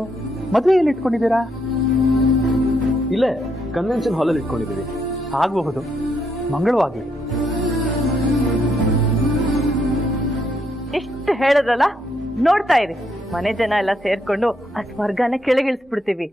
ಮದುವೆ ಎಲ್ಲಿ ಇಟ್ಕೊಂಡಿದ್ದೀರಾ? ಇಲ್ಲೇ ಕನ್ವೆನ್ಷನ್ ಹಾಲಲ್ಲಿ ಇಟ್ಕೊಂಡಿದ್ದೀವಿ. ಆಗಬಹುದು, ಮಂಗಳವಾಗ್ಲಿ. ಎಷ್ಟು ಹೇಳಿದ್ರಲ್ಲ, ನೋಡ್ತಾ ಇರಿ, ಮನೆ ಜನ ಎಲ್ಲ ಸೇರ್ಕೊಂಡು ಆ ಸ್ವರ್ಗನ ಕೆಳಗಿಳಿಸ್ಬಿಡ್ತೀವಿ.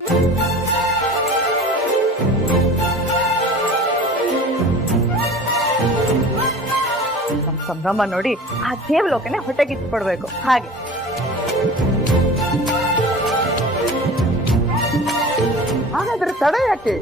ನಮ್ ಸಂಭ್ರಮ ನೋಡಿ ಆ ದೇವಲೋಕನೆ ಹೊಟ್ಟೆಗಿಚ್ಕೊಡ್ಬೇಕು. ಹಾಗೆ ಹಾಗಾದ್ರೆ ತಡ ಯಾಕೆ?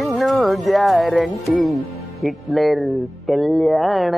ಇನ್ನು guarantee Hitler Kalyana.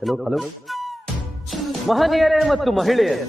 Hello hello, ಮಹನೀಯರೇ ಮತ್ತು ಮಹಿಳೆಯರೇ,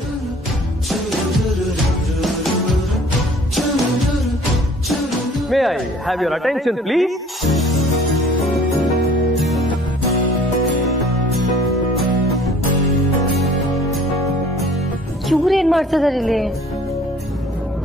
may I have your attention please? ಇವ್ರೇನ್ ಮಾಡ್ತಿದಾರೆ ಇಲ್ಲಿ?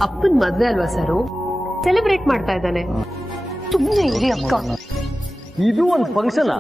ಅಪ್ಪನ್ ಮದ್ವೆ ಅಲ್ವಾ ಸರು, ಸೆಲೆಬ್ರೇಟ್ ಮಾಡ್ತಾ ಇದ್ದಾನೆ. ಸುಮ್ಮನೆ ಇರಿ ಅಕ್ಕ. ಇದು ಒಂದು ಫಂಕ್ಷನ್.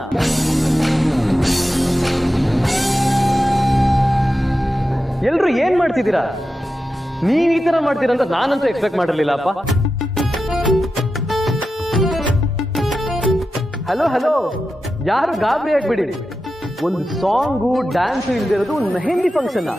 ಎಲ್ರು ಏನ್ ಮಾಡ್ತಿದ್ದೀರಾ? ನೀವ್ ಈ ತರ ಮಾಡ್ತೀರಾ ಅಂತ ನಾನಂತೂ ಎಕ್ಸ್ಪೆಕ್ಟ್ ಮಾಡಿರ್ಲಿಲ್ಲ ಅಪ್ಪ. ಹಲೋ ಹಲೋ, ಯಾರು ಗಾಬರಿ ಆಗ್ಬಿಡಿ. ಒಂದು ಸಾಂಗು ಡ್ಯಾನ್ಸ್ ಇಲ್ದಿರೋದು ಒಂದು ಮೆಹಂದಿ ಫಂಕ್ಷನ್.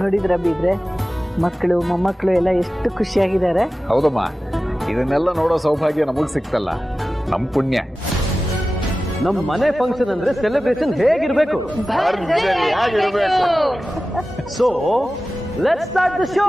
ನೋಡಿದ್ರ ಬೀದ್ರೆ, ಮಕ್ಕಳು ಮೊಮ್ಮಕ್ಕಳು ಎಲ್ಲ ಎಷ್ಟು ಖುಷಿಯಾಗಿದ್ದಾರೆ. ಹೌದಮ್ಮ, ಇದನ್ನೆಲ್ಲ ನೋಡೋ ಸೌಭಾಗ್ಯ ನಮಗ್ ಸಿಕ್ತಲ್ಲ, ನಮ್ ಪುಣ್ಯ. ನಮ್ ಮನೆ ಫಂಕ್ಷನ್ ಅಂದ್ರೆ ಸೆಲೆಬ್ರೇಷನ್ ಹೇಗಿರ್ಬೇಕು? So let's start the show.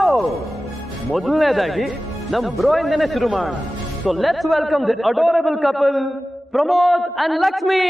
ಮೊದಲನೇದಾಗಿ ನಮ್ ಬ್ರೋ ಇಂದನೇ ಶುರು ಮಾಡೋಣ. So let's welcome the adorable couple Pramod and Lakshmi.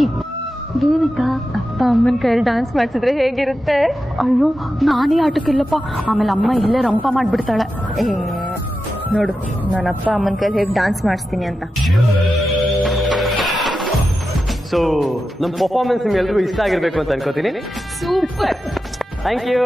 ಚುಕ್ಕಿ ಏನಕ್ಕ ಅಪ್ಪ ಅಮ್ಮನ ಕೈಯಲ್ಲಿ ಡಾನ್ಸ್ ಮಾಡಿಸಿದ್ರೆ ಹೇಗಿರುತ್ತೆ? ಅಯ್ಯೋ ನಾನೇ ಆಟಕ್ಕಿಲ್ಲಪ್ಪ, ಆಮೇಲೆ ಅಮ್ಮ ಇಲ್ಲೇ ರಂಪ ಮಾಡಿಬಿಡ್ತಾಳೆ. ನೋಡು ನಾನು ಅಪ್ಪ ಅಮ್ಮನ ಕೈಯಲ್ಲಿ ಹೇಗೆ ಡಾನ್ಸ್ ಮಾಡಿಸ್ತೀನಿ ಅಂತ. ಸೊ ನಮ್ಮ ಪರ್ಫಾರ್ಮೆನ್ಸ್ ನಿಮ್ಗೆಲ್ರಿಗೂ ಇಷ್ಟ ಆಗಿರ್ಬೇಕು ಅಂತ ಅನ್ಕೋತೀನಿ. Super, thank you.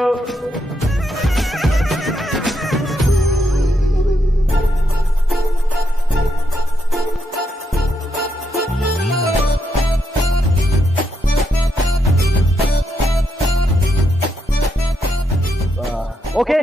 Okay,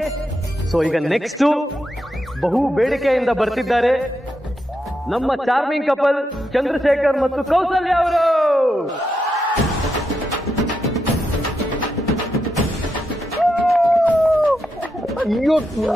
so ಈಗ ನೆಕ್ಸ್ಟ್ ಬಹು ಬೇಡಿಕೆಯಿಂದ ಬರ್ತಿದ್ದಾರೆ ನಮ್ಮ ಚಾರ್ಮಿಂಗ್ ಕಪಲ್ ಚಂದ್ರಶೇಖರ್ ಮತ್ತು ಕೌಸಲ್ಯ ಅವರು. ಅಯ್ಯೋ,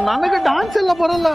ನನಗೆ ಡಾನ್ಸ್ ಎಲ್ಲ ಬರಲ್ಲ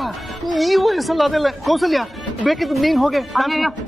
ಈ ವಯಸ್ಸಲ್ಲ. ಅದೆಲ್ಲ ಕೌಸಲ್ಯ ಬೇಕಿದ್ದು ನೀನ್ ಹೋಗೆ.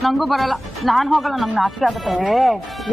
ನಂಗೂ ಬರಲ್ಲ, ನಾನ್ ಹೋಗಲ್ಲ, ನಂಗೆ ನಾಚಿಕೆ ಆಗುತ್ತೆ.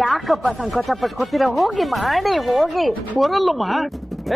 ಯಾಕಪ್ಪ ಸಂಕೋಚ ಪಟ್ಕೋತೀರ? ಹೋಗಿ ಮಾಡಿ, ಹೋಗಿ. ಬರಲ್ಲಮ್ಮ.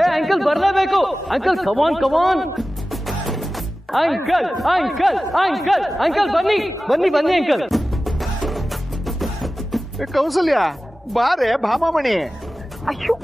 ಏ ಅಂಕಲ್ ಬರ್ಲೇಬೇಕು. ಅಂಕಲ್ ಕಮಾನ್ ಕಮಾನ್. ಅಂಕಲ್ ಅಂಕಲ್ ಅಂಕಲ್ ಅಂಕಲ್ ಬನ್ನಿ ಬನ್ನಿ ಬನ್ನಿ ಅಂಕಲ್. ಕೌಸಲ್ಯ ಬಾರೆ ಭಾಮಾಮಣಿ. ಅಯ್ಯೋ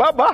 ಬಾ ಬಾ.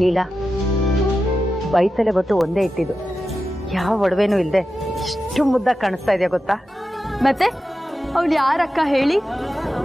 ಲೀಲಾ, ಬೈತಲೆ ಬಟ್ಟು ಒಂದೇ ಇಟ್ಟಿದ್ದು, ಯಾವ ಒಡವೆನೂ ಇಲ್ಲದೆ ಎಷ್ಟು ಮುದ್ದ ಕಾಣಿಸ್ತಾ ಇದೆಯಾ ಗೊತ್ತಾ? ಮತ್ತೆ ಅವಳು ಯಾರಕ್ಕ ಹೇಳಿ?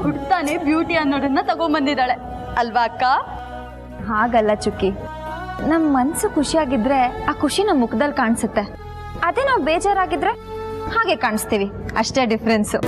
ಹುಡ್ತಾನೆ ಬ್ಯೂಟಿ ಅನ್ನೋದನ್ನ ತಗೊಂಡ್ಬಂದಿದ್ದಾಳೆ ಅಲ್ವಾ ಅಕ್ಕ? ಹಾಗಲ್ಲ ಚುಕ್ಕಿ, ನಮ್ಮ ಮನ್ಸು ಖುಷಿಯಾಗಿದ್ರೆ ಆ ಖುಷಿ ನಮ್ಮ ಮುಖದಲ್ಲಿ ಕಾಣಿಸುತ್ತೆ. ಅದೇ ನಾವು ಬೇಜಾರಾಗಿದ್ರೆ ಹಾಗೆ ಕಾಣಿಸ್ತೀವಿ, ಅಷ್ಟೇ ಡಿಫ್ರೆನ್ಸು.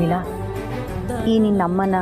ಲೀಲಾ, ಈ ನಿನ್ನ ಅಮ್ಮನ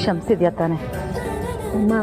ಕ್ಷಮಿಸಿದ್ಯಾ ತಾನೆ? ಅಮ್ಮ,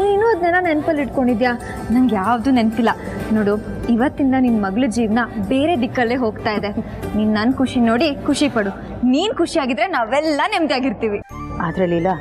ನೀನು ಅದನ್ನೆಲ್ಲ ನೆನಪಲ್ಲಿ ಇಟ್ಕೊಂಡಿದ್ಯಾ? ನಂಗೆ ಯಾವುದು ನೆನಪಿಲ್ಲ. ನೋಡು, ಇವತ್ತಿಂದ ನಿನ್ನ ಮಗಳ ಜೀವನ ಬೇರೆ ದಿಕ್ಕಲ್ಲೇ ಹೋಗ್ತಾ ಇದೆ. ನೀನು ನನ್ನ ಖುಷಿ ನೋಡಿ ಖುಷಿ ಪಡು. ನೀನು ಖುಷಿಯಾಗಿದ್ರೆ ನಾವೆಲ್ಲ ನೆಮ್ಮದಿಯಾಗಿರ್ತೀವಿ. ಆದ್ರೆ ಲೀಲಾ,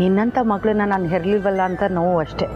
ನಿನ್ನಂಥ ಮಗಳನ್ನ ನಾನು ಹೆರ್ಲಿಲ್ವಲ್ಲ ಅಂತ ನೋವು ಅಷ್ಟೇ,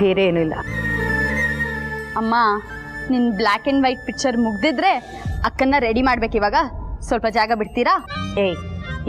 ಬೇರೆ ಏನೂ ಇಲ್ಲ. ಅಮ್ಮ, ನಿನ್ನ ಬ್ಲ್ಯಾಕ್ ಆ್ಯಂಡ್ ವೈಟ್ ಪಿಕ್ಚರ್ ಮುಗ್ದಿದ್ರೆ ಅಕ್ಕನ್ನ ರೆಡಿ ಮಾಡ್ಬೇಕು. ಇವಾಗ ಸ್ವಲ್ಪ ಜಾಗ ಬಿಡ್ತೀರಾ? ಏಯ್,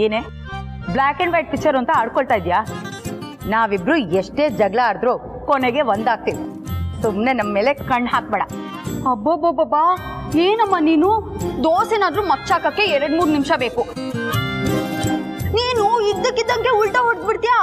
ಏನೇ ಬ್ಲ್ಯಾಕ್ ಆ್ಯಂಡ್ ವೈಟ್ ಪಿಕ್ಚರ್ ಅಂತ ಆಡ್ಕೊಳ್ತಾ ಇದೆಯಾ? ನಾವಿಬ್ರು ಎಷ್ಟೇ ಜಗಳ ಆಡಿದ್ರು ಕೊನೆಗೆ ಒಂದಾಗ್ತೀವಿ. ಸುಮ್ಮನೆ ನಮ್ಮ ಮೇಲೆ ಕಣ್ಣು ಹಾಕ್ಬೇಡ. ಅಬ್ಬಬ್ಬಬ್ಬಾ, ಏನಮ್ಮ ನೀನು? ದೋಸೆನಾದ್ರೂ ಮಚ್ಚಾಕಕ್ಕೆ 2-3 ನಿಮಿಷ ಬೇಕು. ನೀನು ಇದ್ದಕ್ಕಿದ್ದಂಗೆ ಉಲ್ಟಾ ಹೊಡ್ಬಿಡ್ತೀಯಾ?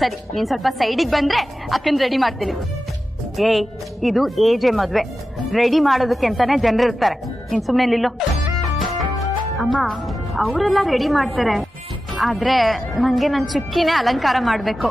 ಸರಿ, ನೀನು ಸ್ವಲ್ಪ ಸೈಡಿಗೆ ಬಂದ್ರೆ ಅಕ್ಕನ ರೆಡಿ ಮಾಡ್ತೀನಿ. ಏಯ್, ಇದು ಏಜೆ ಮದುವೆ, ರೆಡಿ ಮಾಡೋದಕ್ಕೆ ಅಂತಾನೆ ಜನರಿರ್ತಾರೆ. ನೀನು ಸುಮ್ಮನೆ ನಿಲ್ಲು. ಅಮ್ಮ, ಅವರೆಲ್ಲ ರೆಡಿ ಮಾಡ್ತಾರೆ, ಆದ್ರೆ ನಂಗೆ ನನ್ನ ಚುಕ್ಕಿನೇ ಅಲಂಕಾರ ಮಾಡಬೇಕು.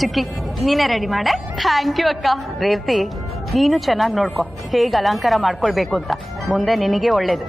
ಚುಕ್ಕಿ, ನೀನೇ ರೆಡಿ ಮಾಡೆ. ಥ್ಯಾಂಕ್ ಯು ಅಕ್ಕ. ರೇವತಿ, ನೀನು ಚೆನ್ನಾಗಿ ನೋಡ್ಕೊ ಹೇಗೆ ಅಲಂಕಾರ ಮಾಡ್ಕೊಳ್ಬೇಕು ಅಂತ, ಮುಂದೆ ನಿನಗೆ ಒಳ್ಳೇದು.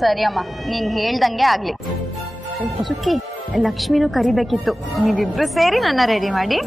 ಸರಿ ಅಮ್ಮ, ನೀನ್ ಹೇಳ್ದಂಗೆ ಆಗ್ಲಿ. ಚುಕ್ಕಿ, ಲಕ್ಷ್ಮಿನೂ ಕರಿಬೇಕಿತ್ತು, ನೀವಿಬ್ರು ಸೇರಿ ನನ್ನ ರೆಡಿ ಮಾಡಿ.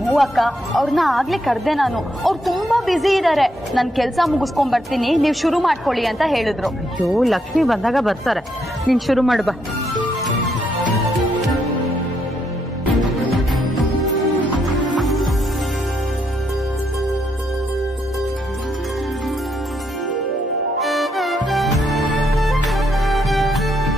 ಹ್ಞೂ ಅಕ್ಕ, ಅವ್ರನ್ನ ಆಗ್ಲೇ ಕರೆದೆ ನಾನು. ಅವ್ರು ತುಂಬಾ ಬ್ಯುಸಿ ಇದ್ದಾರೆ. ನಾನು ಕೆಲಸ ಮುಗಿಸ್ಕೊಂಡ್ ಬರ್ತೀನಿ, ನೀವು ಶುರು ಮಾಡ್ಕೊಳ್ಳಿ ಅಂತ ಹೇಳಿದ್ರು. ಅಯ್ಯೋ, ಲಕ್ಷ್ಮಿ ಬಂದಾಗ ಬರ್ತಾರೆ, ನೀನ್ ಶುರು ಮಾಡು ಬಾ.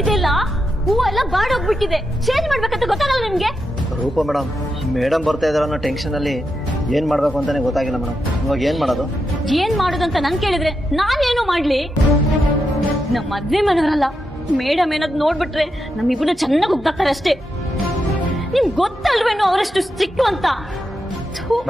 ಇದೆಲ್ಲ ಹೂವೆಲ್ಲ ಬಾಡೋಗ್ಬಿಟ್ಟಿದೆ, ಚೇಂಜ್ ಮಾಡ್ಬೇಕಂತ ಗೊತ್ತಾಗಲ್ಲ ನಿಮ್ಗೆ? ರೂಪ ಮೇಡಮ್, ಮೇಡಮ್ ಬರ್ತಾ ಇದಾರೆ ಅನ್ನೋ ಟೆನ್ಷನ್ ಅಲ್ಲಿ ಏನ್ ಮಾಡ್ಬೇಕು ಅಂತಾನೆ ಗೊತ್ತಾಗಿಲ್ಲ ಮೇಡಮ್. ಇವಾಗ ಏನ್ ಮಾಡೋದು? ಏನ್ ಮಾಡೋದಂತ ನನ್ ಕೇಳಿದ್ರೆ ನಾನೇನು ಮಾಡ್ಲಿ? ನಮ್ಮ ಮದ್ವೆ ಮನೆಯವರಲ್ಲ, ಮೇಡಮ್ ಏನಾದ್ ನೋಡ್ಬಿಟ್ರೆ ನಮ್ಮಿಬ್ಬರನ್ನ ಚೆನ್ನಾಗಿ ಉಗ್ದಾಕ್ತಾರೆ ಅಷ್ಟೇ. ನಿಮ್ಗೆ ಗೊತ್ತಲ್ವೇನೋ ಅವರಷ್ಟು ಸ್ಟ್ರಿಕ್ಟ್ ಅಂತ.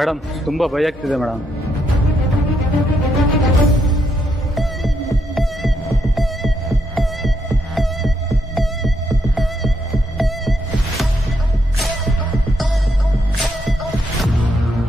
ಮೇಡಮ್, ತುಂಬಾ ಭಯ ಆಗ್ತಿದೆ ಮೇಡಮ್.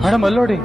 ಮೇಡಮ್, ಅಲ್ಲಿ ನೋಡಿ.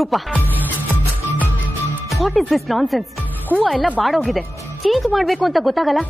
ರೂಪ, ವಾಟ್ ಇಸ್ ದಿಸ್ ನಾನ್ಸೆನ್ಸ್? ಹೂವು ಎಲ್ಲ ಬಾಡೋಗಿದೆ, ಚೇಂಜ್ ಮಾಡ್ಬೇಕು ಅಂತ ಗೊತ್ತಾಗಲ್ಲ.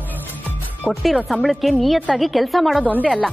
ಕೊಟ್ಟಿರೋ ಸಂಬಳಕ್ಕೆ ನಿಯತ್ತಾಗಿ ಕೆಲಸ ಮಾಡೋದು ಒಂದೇ ಅಲ್ಲ,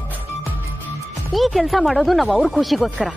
ಈ ಕೆಲಸ ಮಾಡೋದು ನಾವು ಅವ್ರ ಖುಷಿಗೋಸ್ಕರ.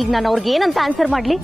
ಈಗ ನಾನು ಅವ್ರಿಗೆ ಏನಂತ ಆನ್ಸರ್ ಮಾಡ್ಲಿ?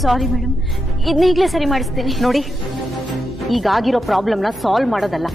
ಸಾರಿ ಮೇಡಮ್, ಇದನ್ನ ಈಗಲೇ ಸರಿ ಮಾಡಿಸ್ತೀನಿ. ನೋಡಿ, ಈಗಾಗಿರೋ ಪ್ರಾಬ್ಲಮ್ನ ಸಾಲ್ವ್ ಮಾಡೋದಲ್ಲ,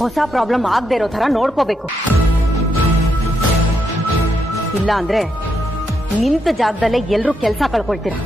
ಹೊಸ ಪ್ರಾಬ್ಲಮ್ ಆಗದೆ ಇರೋ ತರ ನೋಡ್ಕೋಬೇಕು. ಇಲ್ಲ ಅಂದ್ರೆ ನಿಂತ ಜಾಗದಲ್ಲೇ ಎಲ್ರೂ ಕೆಲಸ ಕಳ್ಕೊಳ್ತೀರಾ.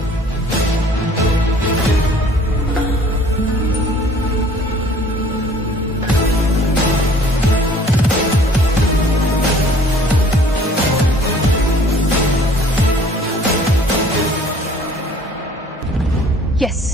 ಎಸ್,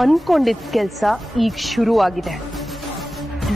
ಅನ್ಕೊಂಡಿದ್ದ ಕೆಲಸ ಈಗ ಶುರುವಾಗಿದೆ.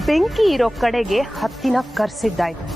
ಬೆಂಕಿ ಇರೋ ಕಡೆಗೆ ಹತ್ತಿನ ಕರ್ಸಿದ್ದಾಯ್ತು.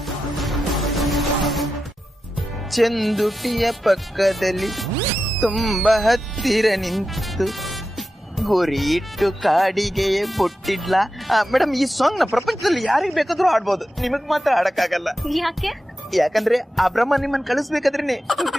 ಚಂದುಟಿಯ ಪಕ್ಕದಲ್ಲಿ ತುಂಬಾ ಹತ್ತಿರ ನಿಂತು ಗುರಿ ಇಟ್ಟು ಕಾಡಿಗೆ ಬೊಟ್ಟಿಡ್ಲ. ಮೇಡಮ್, ಈ ಸಾಂಗ್ ನ ಪ್ರಪಂಚದಲ್ಲಿ ಯಾರಿಗೆ ಬೇಕಾದ್ರೂ ಆಡ್ಬೋದು, ನಿಮಗ್ ಮಾತ್ರ ಆಡಕ್ಕಾಗಲ್ಲ. ಯಾಕೆ? ಯಾಕಂದ್ರೆ ಆ ಬ್ರಹ್ಮ ನಿಮ್ಮನ್ನ ಕಳಿಸ್ಬೇಕಾದ್ರೆ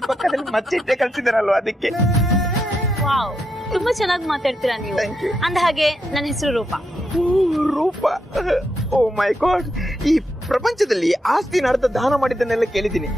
ಪಕ್ಕದಲ್ಲಿ ಮಚ್ಚಿಟ್ಟೆ ಕಳ್ಸಿದಾರಲ್ವ, ಅದಕ್ಕೆ. ವಾವ್, ತುಂಬಾ ಚೆನ್ನಾಗಿ ಮಾತಾಡ್ತೀರಾ ನೀವು. ಅಂದ ಹಾಗೆ ನನ್ನ ಹೆಸರು ರೂಪ. ರೂಪ? ಓ ಮೈ ಗಾಡ್, ಈ ಪ್ರಪಂಚದಲ್ಲಿ ಆಸ್ತಿನ ಅರ್ಧ ದಾನ ಮಾಡಿದ್ದನ್ನೆಲ್ಲ ಕೇಳಿದ್ದೀನಿ,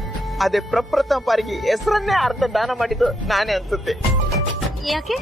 ಅದೇ ಪ್ರಪ್ರಥಮ ಬಾರಿಗೆ ಹೆಸರನ್ನೇ ಅರ್ಧ ದಾನ ಮಾಡಿದ್ದು ನಾನೇ ಅನ್ಸುತ್ತೆ. ಯಾಕೆ?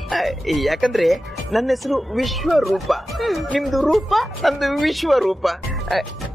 ಯಾಕಂದ್ರೆ ನನ್ನ ಹೆಸರು ವಿಶ್ವರೂಪ, ನಿಮ್ದು ರೂಪ, ನಂದು ವಿಶ್ವರೂಪ.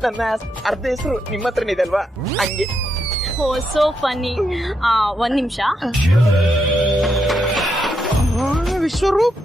ನನ್ನ ಅರ್ಧ ಹೆಸರು ನಿಮ್ಮ ಹತ್ರನೇ ಇದೆ ಅಲ್ವಾ, ಹಂಗೆ. ಓ, ಸೋ ಫನ್ನಿ. ಒಂದ್ ನಿಮಿಷ. ವಿಶ್ವರೂಪ್,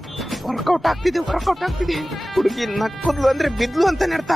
ವರ್ಕೌಟ್ ಆಗ್ತಿದೆ. ಹುಡುಗಿ ನಕ್ಕದ್ಲು ಅಂದ್ರೆ ಬಿದ್ಲು ಅಂತಾನೆ ಅರ್ಥ.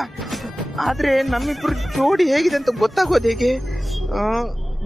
ಆದ್ರೆ ನಮ್ಮಿಬ್ರು ಜೋಡಿ ಹೇಗಿದೆ ಅಂತ ಗೊತ್ತಾಗೋದು ಹೇಗೆ?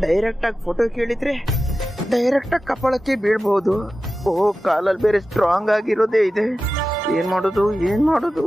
ಡೈರೆಕ್ಟ್ ಆಗಿ ಫೋಟೋ ಕೇಳಿದ್ರೆ ಡೈರೆಕ್ಟ್ ಆಗಿ ಕಪಾಳಕ್ಕೆ ಬೀಳ್ಬಹುದು. ಓ, ಕಾಲಲ್ಲಿ ಬೇರೆ ಸ್ಟ್ರಾಂಗ್ ಆಗಿರೋದೇ ಇದೆ. ಏನ್ ಮಾಡೋದು?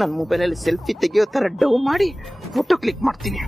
ನನ್ನ ಮೊಬೈಲಲ್ಲಿ ಸೆಲ್ಫಿ ತೆಗಿಯೋ ತರ ಡೌ ಮಾಡಿ ಫೋಟೋ ಕ್ಲಿಕ್ ಮಾಡ್ತೀನಿ.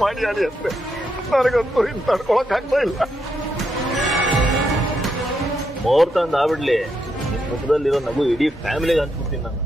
ಮಾಡಿ ಅಂತ ನನಗಂತೂ ಇನ್ನು ತಡ್ಕೊಳಕ್ ಆಗ್ತಾ ಇಲ್ಲ. ಮುಹೂರ್ತ ಅಂದ ಆಗ್ಬಿಡ್ಲಿ, ನಿಮ್ ಮುಖದಲ್ಲಿರೋ ನಗು ಇಡೀ ಫ್ಯಾಮಿಲಿಗೆ ಹಂಚ್ಬಿಡ್ತೀನಿ ನಾನು.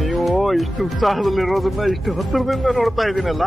ನೀವು ಇಷ್ಟು ಉತ್ಸಾಹದಲ್ಲಿರೋದನ್ನ ಇಷ್ಟು ಹತ್ತಿರದಿಂದ ನೋಡ್ತಾ ಇದ್ದೀನಲ್ಲ,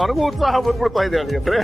ನನಗೂ ಉತ್ಸಾಹ ಬಂದ್ಬಿಡ್ತಾ ಇದೆ ಅಂದ್ರೆ.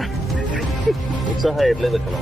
ಉತ್ಸಾಹ ಇರ್ಲೇಬೇಕಲ್ಲ.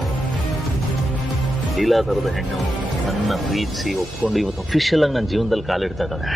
ಲೀಲಾ ತರದ ಹೆಣ್ಣು ನನ್ನ ಪ್ರೀತಿಸಿ ಒಪ್ಕೊಂಡು ಇವತ್ತು ಅಫಿಷಿಯಲ್ ಆಗಿ ನನ್ನ ಜೀವನದಲ್ಲಿ ಕಾಲಿಡ್ತಾ ಇದ್ದಾಳೆ.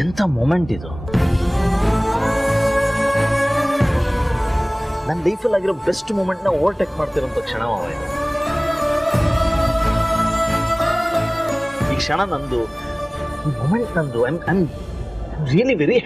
ಎಂತ ಮೂಮೆಂಟ್ ಇದು! ನನ್ನ ಲೈಫಲ್ಲಿ ಆಗಿರೋ ಬೆಸ್ಟ್ ಮೂಮೆಂಟ್ ನ ಓವರ್ಟೇಕ್ ಮಾಡ್ತಿರೋಂಥ ಕ್ಷಣ ಇದು. ಈ ಕ್ಷಣ ನಂದು, ಮೂಮೆಂಟ್ ನಂದು. I am really very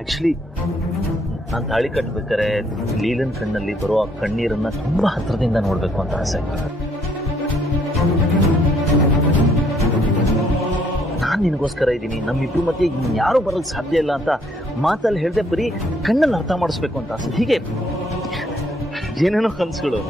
actually. ನಾನು ತಾಳಿ ಕಟ್ಬೇಕಾರೆ ಲೀಲನ್ ಕಣ್ಣಲ್ಲಿ ಬರೋ ಆ ಕಣ್ಣೀರನ್ನ ತುಂಬಾ ಹತ್ರದಿಂದ ನೋಡ್ಬೇಕು ಅಂತ ಆಸೆ. ನಾನ್ ನಿನಗೋಸ್ಕರ ಇದ್ದೀನಿ, ನಮ್ಮಿಬ್ರು ಮಧ್ಯೆ ಇನ್ಯಾರು ಬರೋದು ಸಾಧ್ಯ ಇಲ್ಲ ಅಂತ ಮಾತಲ್ಲಿ ಹೇಳ್ದೆ, ಬರೀ ಕಣ್ಣಲ್ಲಿ ಅರ್ಥ ಮಾಡಿಸ್ಬೇಕು ಅಂತ ಆಸೆ. ಹೀಗೆ ಏನೇನೋ ಕನಸುಗಳು,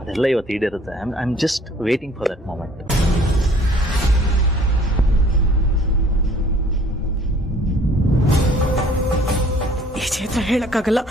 ಅದೆಲ್ಲ ಇವತ್ತು ಈಡೇರುತ್ತೆ. I am just waiting for that moment. ಈ ಚೇತ್ರ ಹೇಳಕ್ಕಾಗಲ್ಲ.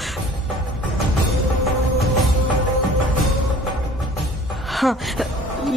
ಹಾಂ,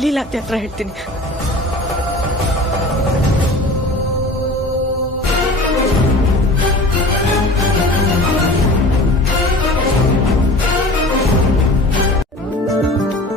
ಲೀಲಾತಿ ಹತ್ರ ಹೇಳ್ತೀನಿ.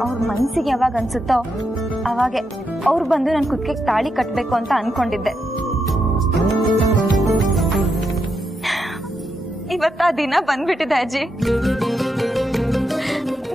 ಅವ್ರ ಮನ್ಸಿಗೆ ಯಾವಾಗ ಅನ್ಸುತ್ತೋ ಅವಾಗೆ ಅವ್ರು ಬಂದು ನನ್ನ ಕುತ್ತಿಗೆಗೆ ತಾಳಿ ಕಟ್ಟಬೇಕು ಅಂತ ಅನ್ಕೊಂಡಿದ್ದೆ. ಇವತ್ತು ಆ ದಿನ ಬಂದ್ಬಿಟ್ಟಿದೆ ಅಜ್ಜಿ.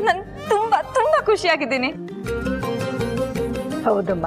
ನಾನು ತುಂಬಾ ತುಂಬಾ ಖುಷಿಯಾಗಿದ್ದೀನಿ. ಹೌದಮ್ಮ,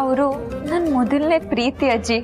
ಅವರು ನನ್ನ ಮೊದಲನೇ ಪ್ರೀತಿ ಅಜ್ಜಿ.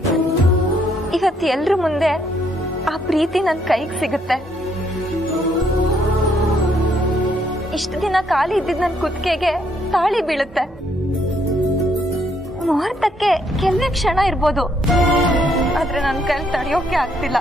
ಇವತ್ತು ಎಲ್ರ ಮುಂದೆ ಆ ಪ್ರೀತಿ ನನ್ನ ಕೈಗೆ ಸಿಗುತ್ತೆ. ಇಷ್ಟು ದಿನ ಖಾಲಿ ಇದ್ದಿದ್ ನನ್ನ ಕುತ್ತಿಗೆಗೆ ತಾಳಿ ಬೀಳುತ್ತೆ. ಮುಹೂರ್ತಕ್ಕೆ ಕೆಲವೇ ಕ್ಷಣ ಇರ್ಬೋದು, ಆದ್ರೆ ನನ್ನ ಕೈಲಿ ತಡೆಯೋಕೆ ಆಗ್ತಿಲ್ಲ.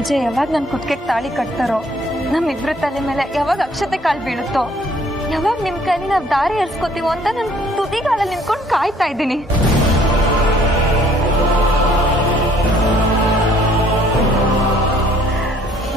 ಈಜೆ ಯಾವಾಗ ನನ್ನ ಕುತ್ತಿಗೆಗೆ ತಾಳಿ ಕಟ್ತಾರೋ, ನಮ್ಮಿಬ್ರ ತಲೆ ಮೇಲೆ ಯಾವಾಗ ಅಕ್ಷತೆ ಕಾಲು ಬೀಳುತ್ತೋ, ಯಾವಾಗ ನಿಮ್ ಕೈಲಿ ನಾವ್ ದಾರಿ ಎರ್ಸ್ಕೊತೀವೋ ಅಂತ ನಾನು ತುದಿಗಾಲಲ್ಲಿ ನಿಂತ್ಕೊಂಡು ಕಾಯ್ತಾ ಇದ್ದೀನಿ.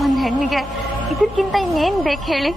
ಒಂದ್ ಹೆಣ್ಣಿಗೆ ಇದಕ್ಕಿಂತ ಇನ್ನೇನ್ ಬೇಕು ಹೇಳಿ?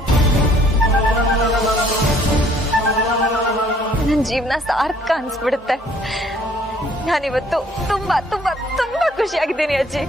ನನ್ ಜೀವನ ಸಾರ್ಥಕ ಅನ್ಸ್ಬಿಡುತ್ತೆ. ನಾನಿವತ್ತು ತುಂಬಾ ತುಂಬಾ ತುಂಬಾ ಖುಷಿಯಾಗಿದ್ದೀನಿ ಅಜ್ಜಿ.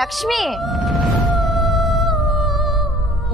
ಲಕ್ಷ್ಮಿ,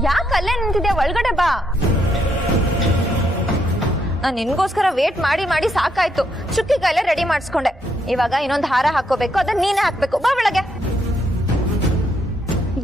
ಯಾಕೆ ಅಲ್ಲೇ ನಿಂತಿದ್ಯಾ? ಒಳಗಡೆ ಬಾ. ನಾನು ನಿನ್ಗೋಸ್ಕರ ವೇಟ್ ಮಾಡಿ ಮಾಡಿ ಸಾಕಾಯ್ತು. ಚುಕ್ಕಿ ಕೈಲೇ ರೆಡಿ ಮಾಡಿಸ್ಕೊಂಡೆ. ಇವಾಗ ಇನ್ನೊಂದು ಹಾರ ಹಾಕೋಬೇಕು, ಅದನ್ನ ನೀನೇ ಹಾಕ್ಬೇಕು. ಬಾ ಒಳಗೆ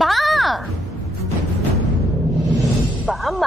ಬಾ. ಬಾಮ್ಮ.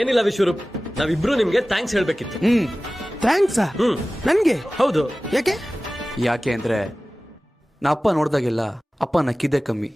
ಏನಿಲ್ಲ ವಿಶ್ವರೂಪ್, ನಾವಿಬ್ರು ನಿಮ್ಗೆ ಥ್ಯಾಂಕ್ಸ್ ಹೇಳ್ಬೇಕಿತ್ತು. ಥ್ಯಾಂಕ್ಸಾ? ನನ್ಗೆ? ಹೌದು. ಯಾಕೆ? ಯಾಕೆ ಅಂದ್ರೆ ನಾ ಅಪ್ಪ ನೋಡ್ದಾಗೆಲ್ಲ ಅಪ್ಪ ನಕ್ಕಿದ್ದೇ ಕಮ್ಮಿ.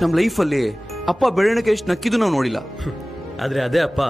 ನಮ್ಮ ಲೈಫಲ್ಲಿ ಅಪ್ಪ ಬೆಳವಣಿಗೆ ಎಷ್ಟು ನಕ್ಕಿದ್ದು ನಾವು ನೋಡಿಲ್ಲ. ಆದ್ರೆ ಅದೇ ಅಪ್ಪ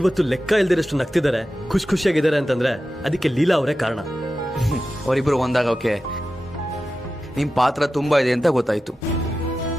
ಇವತ್ತು ಲೆಕ್ಕ ಇಲ್ದಿರಷ್ಟು ನಗ್ತಿದ್ದಾರೆ, ಖುಷಿಯಾಗಿದ್ದಾರೆ ಅಂತಂದ್ರೆ ಅದಕ್ಕೆ ಲೀಲಾ ಅವರೇ ಕಾರಣ. ಅವರಿಬ್ರು ಒಂದಾಗೋಕೆ ನಿಮ್ ಪಾತ್ರ ತುಂಬಾ ಇದೆ ಅಂತ ಗೊತ್ತಾಯ್ತು.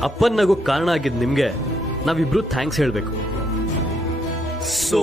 ಅಪ್ಪನ ನಗು ಕಾರಣ ಆಗಿದ್ ನಿಮ್ಗೆ ನಾವಿಬ್ರು ಥ್ಯಾಂಕ್ಸ್ ಹೇಳ್ಬೇಕು. So,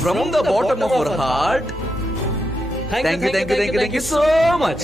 from the bottom of our heart, thank you so much.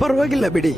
ಪರವಾಗಿಲ್ಲ ಬಿಡಿ.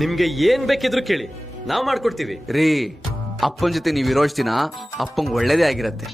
ನಿಮ್ಗೆ ಏನ್ ಬೇಕಿದ್ರು ಕೇಳಿ, ನಾವ್ ಮಾಡ್ಕೊಡ್ತೀವಿ. ರೀ, ಅಪ್ಪನ ಜೊತೆ ನೀವು ಇರೋಷ್ಟು ದಿನ ಅಪ್ಪಂಗ್ ಒಳ್ಳೇದೇ ಆಗಿರತ್ತೆ.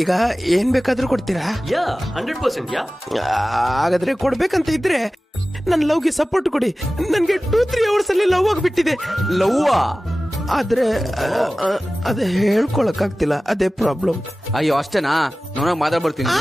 ಈಗ ಏನ್ ಬೇಕಾದ್ರೂ ಕೊಡ್ತೀರಾ? 100%. ಹಾಗಾದ್ರೆ ಕೊಡ್ಬೇಕಂತ ಇದ್ರೆ ನನ್ ಲವ್ಗೆ ಸಪೋರ್ಟ್ ಕೊಡಿ. ನನ್ಗೆ 2-3 ಅವರ್ಸ್ ಅಲ್ಲಿ ಲವ್ ಆಗ್ಬಿಟ್ಟಿದೆ. ಲವ್ವಾ? ಆದ್ರೆ ಅದೇ ಹೇಳ್ಕೊಳಕ್ ಆಗ್ತಿಲ್ಲ, ಅದೇ ಪ್ರಾಬ್ಲಮ್. ಅಯ್ಯೋ ಅಷ್ಟೇನಾ? ನೋಡಕ್ ಮಾತಾಡ್ಬರ್ತೀನಿ.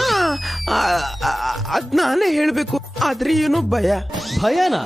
ಅದ್ ನಾನೇ ಹೇಳ್ಬೇಕು, ಆದ್ರೆ ಏನೋ ಭಯನಾ?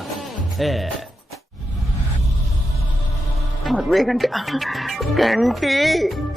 ಮದುವೆ ಗಂಟೆ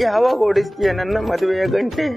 ಯಾವಾಗ ಓಡಿಸ್ತೀಯ ನನ್ನ ಮದುವೆಯ ಗಂಟೆ?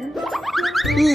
ಈ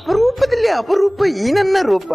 ಅಪರೂಪದಲ್ಲಿ ಅಪರೂಪ ಈ ನನ್ನ ರೂಪ,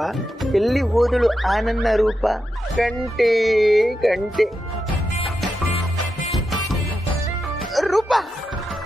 ಎಲ್ಲಿ ಹೋದಳು ಆ ನನ್ನ ರೂಪ. ಗಂಟೆ ರೂಪ.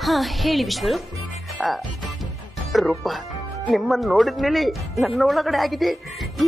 ಹಾ ಹೇಳಿ ವಿಶ್ವರೂಪ್. ರೂಪ, ನಿಮ್ಮನ್ನು ನೋಡಿದ್ಮೇಲೆ ನನ್ನ ಒಳಗಡೆ ಆಗಿದೆ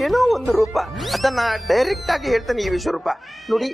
ಏನೋ ಒಂದು ರೂಪ. ಅದನ್ನ ಡೈರೆಕ್ಟ್ ಆಗಿ ಹೇಳ್ತಾನೆ ಈ ವಿಶ್ವರೂಪ. ನೋಡಿ,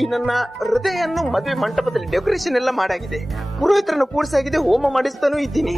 ಈ ನನ್ನ ಹೃದಯನ್ನು ಮದುವೆ ಮಂಟಪದಲ್ಲಿ ಡೆಕೋರೇಷನ್ ಎಲ್ಲ ಮಾಡಾಗಿದೆ, ಪುರೋಹಿತರನ್ನು ಕೂಡಿಸಾಗಿದೆ, ಹೋಮ ಮಾಡಿಸ್ತಾನೂ ಇದ್ದೀನಿ.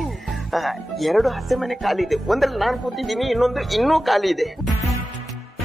2 ಹಸೆ ಮನೆ ಖಾಲಿ ಇದೆ. ಒಂದ್ರಲ್ಲಿ ನಾನು ಕೂತಿದ್ದೀನಿ, ಇನ್ನೊಂದು ಇನ್ನೂ ಖಾಲಿ ಇದೆ.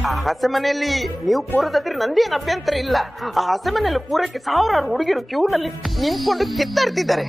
ಆ ಹಸೆ ಮನೆಯಲ್ಲಿ ನೀವು ಕೂರೋದಾದ್ರೆ ನಂದೇನು ಅಭ್ಯಂತರ ಇಲ್ಲ. ಆ ಹಸೆ ಮನೆಯಲ್ಲಿ ಕೂರಕ್ಕೆ 1000 ಹುಡುಗಿರು ಕ್ಯೂ ನಲ್ಲಿ ನಿಂತ್ಕೊಂಡು ಕಿತ್ತಾಡ್ತಿದ್ದಾರೆ.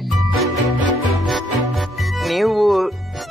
ನೀವು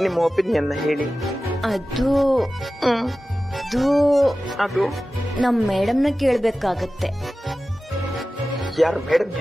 ನಿಮ್ಮ ಒಪಿನಿಯನ್ ಹೇಳಿ. ಅದು ನಮ್ ಮೇಡಮ್ನ ಕೇಳ್ಬೇಕಾಗತ್ತೆ. ಯಾರು ಮೇಡಮ್?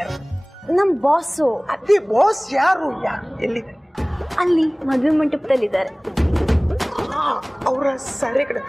ಯಾರು? ನಮ್ ಬಾಸು. ಅದೇ ಬಾಸ್ ಯಾರು? ಎಲ್ಲಿದೆ? ಅಲ್ಲಿ ಮದುವೆ ಮಂಟಪದಲ್ಲಿದ್ದಾರೆ. ಅವರ ಸರಿ ಕಡೆ.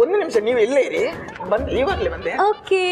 ಒಂದು ನಿಮಿಷ, ನೀವು ಎಲ್ಲೇ ಇರಿ, ಇವಾಗಲೇ ಬಂದೆ. ಓಕೆ.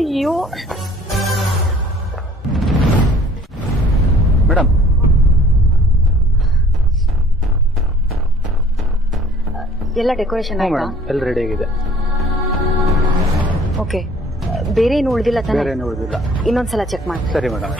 ಅಯ್ಯೋ ಮೇಡಮ್, ಎಲ್ಲ ಡೆಕೋರೇಷನ್ ಆಯ್ತಾ? ಎಲ್ಲ ರೆಡಿ ಆಗಿದೆ. ಓಕೆ, ಬೇರೆ ಏನು ಉಳಿದಿಲ್ಲ ತಾನೆ? ಬೇರೆ ಏನು ಉಳಿದಿಲ್ಲ. ಇನ್ನೊಂದ್ಸಲ ಚೆಕ್ ಮಾಡಿ. ಸರಿ ಮೇಡಮ್.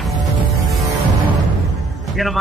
ಏನಮ್ಮ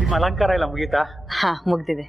ನಿಮ್ಮ ಅಲಂಕಾರ ಎಲ್ಲ ಮುಗೀತಾ? ಹಾ, ಮುಗ್ದಿದೆ.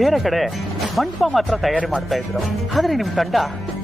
ಬೇರೆ ಕಡೆ ಮಂಟಪ ಮಾತ್ರ ತಯಾರಿ ಮಾಡ್ತಾ ಇದ್ರು, ಆದ್ರೆ ನಿಮ್ ತಂಡ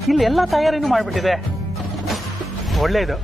ಇಲ್ಲಿ ಎಲ್ಲಾ ತಯಾರಿನೂ ಮಾಡ್ಬಿಟ್ಟಿದೆ. ಒಳ್ಳೇದು.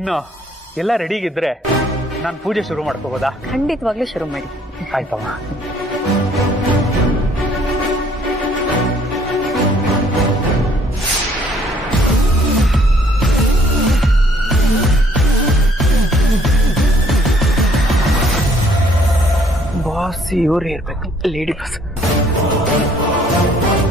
ಇನ್ನು ಎಲ್ಲ ರೆಡಿಗಿದ್ರೆ ನಾನು ಪೂಜೆ ಶುರು ಮಾಡ್ಕೋಬೋದಾ? ಖಂಡಿತವಾಗ್ಲೂ ಶುರು ಮಾಡಿ. ಆಯ್ತಮ್ಮ. ಬಾಸ್ ಇವ್ರು ಇರ್ಬೇಕು, lady boss.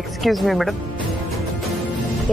Excuse me madam.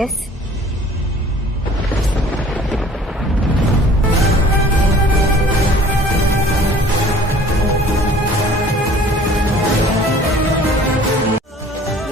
Yes,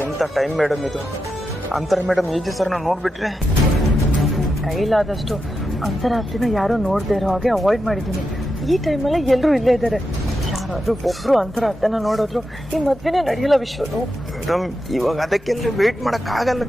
ಎಂತ ಟೈಮ್ ಮೇಡಮ್ ಇದು. ಅಂತರ ಮೇಡಮ್ ಈಜಿ ಸರ್ನ ನೋಡ್ಬಿಟ್ರೆ ಕೈಲಾದಷ್ಟು ಅಂತರಾತ್ರಿನ ಯಾರು ನೋಡದೇ ಇರೋ ಹಾಗೆ ಅವಾಯ್ಡ್ ಮಾಡಿದ್ದೀನಿ. ಈ ಟೈಮಲ್ಲಿ ಎಲ್ಲರೂ ಇಲ್ಲೇ ಇದ್ದಾರೆ. ಯಾರಾದ್ರೂ ಒಬ್ರು ಅಂತರಾತ್ರಿನ ನೋಡಿದ್ರು ಈ ಮದ್ವೆನೇ ನಡೆಯಲ್ಲ ವಿಶ್ವನು. ಮೇಡಮ್, ಇವಾಗ ಅದಕ್ಕೆಲ್ಲ ವೇಟ್ ಮಾಡಕ್ ಆಗಲ್ಲ.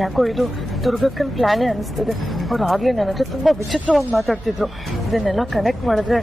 ಯಾಕೋ ಇದು ದುರ್ಗಕ್ಕನ್ ಪ್ಲಾನೇ ಅನಿಸ್ತದೆ. ಅವ್ರು ಆಗ್ಲೇ ನನ್ನ ಹತ್ರ ತುಂಬಾ ವಿಚಿತ್ರವಾಗಿ ಮಾತಾಡ್ತಿದ್ರು. ಇದನ್ನೆಲ್ಲ ಕನೆಕ್ಟ್ ಮಾಡಿದ್ರೆ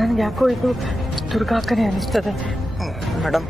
ನನ್ಗೆ ಯಾಕೋ ಇದು ದುರ್ಗಾಕ್ಕನೇ ಅನಿಸ್ತದೆ. ಮೇಡಮ್,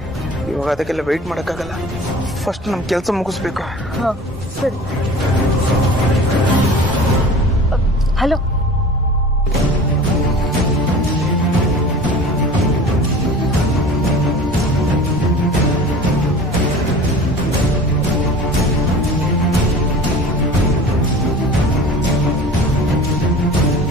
ಇವಾಗ ಅದಕ್ಕೆಲ್ಲ ವೇಟ್ ಮಾಡಕ್ಕಾಗಲ್ಲ. ಫಸ್ಟ್ ನಮ್ ಕೆಲಸ ಮುಗಿಸ್ಬೇಕು. ಹಾ, ಸರಿ. ಹಲೋ,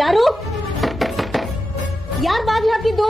ಯಾರು ಯಾರು ಬಾಗಿಲು ಹಾಕಿದ್ದು?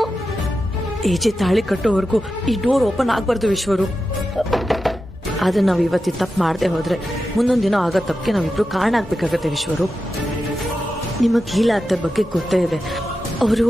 ಏಜೆ ತಾಳಿ ಕಟ್ಟೋವರೆಗೂ ಈ ಡೋರ್ ಓಪನ್ ಆಗ್ಬಾರ್ದು ವಿಶ್ವರು. ಆದ್ರೆ ನಾವ್ ಇವತ್ತಿ ತಪ್ಪು ಮಾಡದೆ ಹೋದ್ರೆ ಮುಂದೊಂದ್ ದಿನ ಆಗೋ ತಪ್ಪಿಗೆ ನಾವಿಬ್ರು ಕಾರಣ ಆಗ್ಬೇಕಾಗತ್ತೆ ವಿಶ್ವರು. ನಿಮಗ್ ಲೀಲಾತ್ತೆ ಬಗ್ಗೆ ಗೊತ್ತೇ ಇದೆ. ಅವರು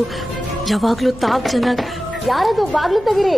ಯಾವಾಗ್ಲೂ ತಾವ್ ಚೆನ್ನಾಗಿ. ಯಾರದು ಬಾಗಿಲು ತೆಗಿರಿ?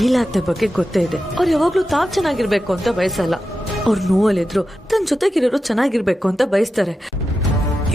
ಲೀಲಾತ್ತೆ ಬಗ್ಗೆ ಗೊತ್ತೇ ಇದೆ. ಅವ್ರು ಯಾವಾಗ್ಲೂ ತಾವ್ ಚೆನ್ನಾಗಿರ್ಬೇಕು ಅಂತ ಬಯಸಲ್ಲ. ಅವ್ರ ನೋವಲ್ಲಿದ್ರು ತನ್ನ ಜೊತೆಗಿರೋರು ಚೆನ್ನಾಗಿರ್ಬೇಕು ಅಂತ ಬಯಸ್ತಾರೆ.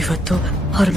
ಇವತ್ತು ಅವ್ರ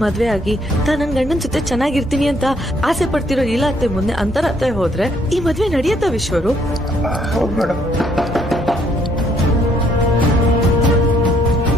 ಮದ್ವೆ ಆಗಿ ನನ್ನ ಗಂಡನ ಜೊತೆ ಚೆನ್ನಾಗಿರ್ತೀನಿ ಅಂತ ಆಸೆ ಪಡ್ತಿರೋ ಲೀಲಾತ್ತೆ ಮುಂದೆ ಅಂತರತ್ತೆ ಹೋದ್ರೆ ಈ ಮದ್ವೆ ನಡೆಯತ್ತ ವಿಶ್ವರು?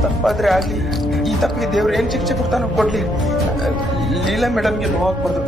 ತಪ್ಪಾದ್ರೆ ಆಗ್ಲಿ, ಈ ತಪ್ಪಿಗೆ ದೇವ್ರು ಏನ್ ಶಿಕ್ಷೆ ಕೊಡ್ತಾನೋ ಕೊಡ್ಲಿ. ಲೀಲಾ ಮೇಡಮ್ಗೆ ನೋವಾಗ್ಬಾರ್ದು.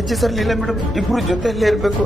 ಎಚ್ ಸರ್ ಲೀಲಾ ಮೇಡಮ್ ಇಬ್ರು ಜೊತೆಯಲ್ಲೇ ಇರ್ಬೇಕು.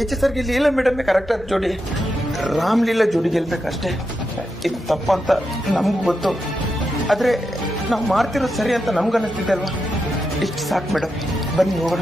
ಎಚ್ ಸರ್ಗೆ ಲೀಲಾ ಮೇಡಮ್ ಕರೆಕ್ಟ್ ಆದ ಜೋಡಿ, ರಾಮ್ ಲೀಲಾ ಜೋಡಿ ಗೆಲ್ಬೇಕಷ್ಟೇ. ಇದು ತಪ್ಪಂತ ನಮ್ಗೂ ಗೊತ್ತು, ಆದ್ರೆ ನಾವು ಮಾಡ್ತಿರೋದು ಸರಿ ಅಂತ ನಮ್ಗನ್ನಿಸ್ತಿದೆ ಅಲ್ವಾ? ಇಷ್ಟು ಸಾಕು ಮೇಡಮ್, ಬನ್ನಿ ಹೋಗೋಣ.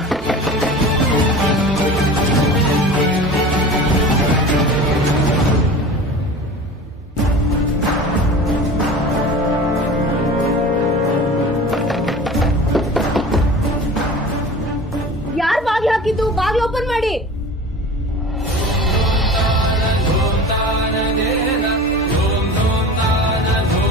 ಯಾರು ಬಾಗಿಲು ಹಾಕಿದ್ದು? ಬಾಗಿಲು ಓಪನ್ ಮಾಡಿ.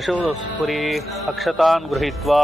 कलशोस्फुरी अक्षतान् गृहीत्वा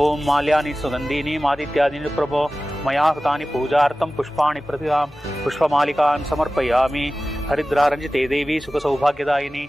ओम माल्यानि सुगन्धीनि आदित्यादीनि प्रभो मया हृतानि पूजार्थं पुष्पाणि प्रतिदां पुष्पमालिकान् समर्पयामि। हरिद्रारञ्जिते देवी सुखसौभाग्यदायिनी।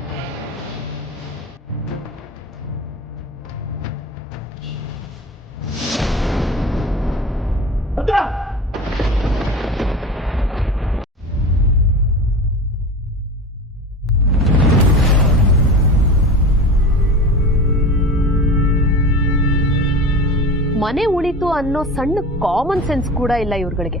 ಮನೆ ಉಳಿತು ಅನ್ನೋ ಸಣ್ಣ ಕಾಮನ್ ಸೆನ್ಸ್ ಕೂಡ ಇಲ್ಲ ಇವ್ರುಗಳಿಗೆ.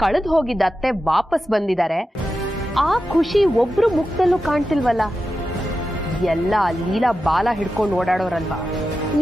ಕಳೆದು ಹೋಗಿದ್ದ ಅತ್ತೆ ವಾಪಸ್ ಬಂದಿದ್ದಾರೆ, ಆ ಖುಷಿ ಒಬ್ರು ಮುಖದಲ್ಲೂ ಕಾಣ್ತಿಲ್ವಲ್ಲ. ಎಲ್ಲ ಲೀಲಾ ಬಾಲ ಹಿಡ್ಕೊಂಡು ಓಡಾಡೋರಲ್ವಾ,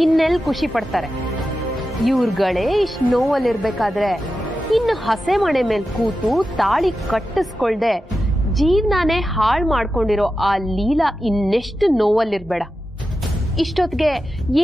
ಇನ್ನೆಲ್ ಖುಷಿ ಪಡ್ತಾರೆ. ಇವ್ರುಗಳೇ ಇಷ್ಟು ನೋವಲ್ಲಿರ್ಬೇಕಾದ್ರೆ ಇನ್ನು ಹಸೆ ಮನೆ ಮೇಲೆ ಕೂತು ತಾಳಿ ಕಟ್ಟಿಸ್ಕೊಳ್ದೆ ಜೀವನಾನೇ ಹಾಳು ಮಾಡ್ಕೊಂಡಿರೋ ಆ ಲೀಲಾ ಇನ್ನೆಷ್ಟು ನೋವಲ್ಲಿರ್ಬೇಡ. ಇಷ್ಟೊತ್ತಿಗೆ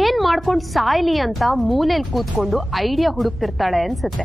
ಏನ್ ಮಾಡ್ಕೊಂಡು ಸಾಯ್ಲಿ ಅಂತ ಮೂಲೆಯಲ್ಲಿ ಕೂತ್ಕೊಂಡು ಐಡಿಯಾ ಹುಡುಕ್ತಿರ್ತಾಳೆ ಅನ್ಸುತ್ತೆ.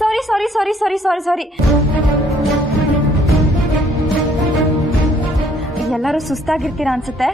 ಸಾರಿ ಸಾರಿ ಸಾರಿ ಸಾರಿ ಸಾರಿ ಸಾರಿ ಎಲ್ಲರೂ ಸುಸ್ತಾಗಿರ್ತೀರಾ ಅನ್ಸುತ್ತೆ.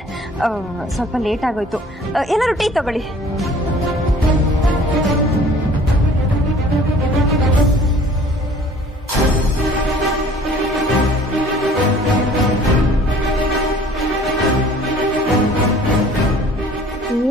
ಸ್ವಲ್ಪ ಲೇಟ್ ಆಗೋಯ್ತು. ಎಲ್ಲರೂ ಟೀ ತಗೊಳ್ಳಿ.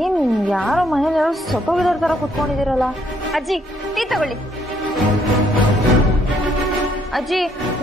ಏನ್ ಯಾರೋ ಮನೇಲಿ ಯಾರೋ ಸೊಟ್ಟೋಗಿದಾರ ತರ ಕುತ್ಕೊಂಡಿದ್ದೀರಲ್ಲ. ಅಜ್ಜಿ ಟೀ ತಗೊಳ್ಳಿ. ಅಜ್ಜಿ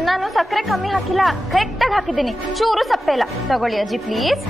ನಾನು ಸಕ್ಕರೆ ಕಮ್ಮಿ ಹಾಕಿಲ್ಲ, ಕರೆಕ್ಟ್ ಆಗಿ ಹಾಕಿದ್ದೀನಿ, ಚೂರು ಸಪ್ಪೆ ಇಲ್ಲ. ತಗೊಳ್ಳಿ ಅಜ್ಜಿ ಪ್ಲೀಸ್.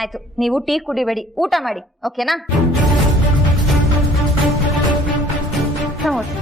ಆಯ್ತು, ನೀವು ಟೀ ಕುಡಿಬೇಡಿ, ಊಟ ಮಾಡಿ, ಓಕೆನಾ?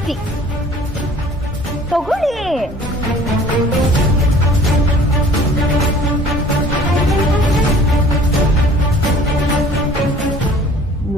ಟೀ ತಗೊಳ್ಳಿ.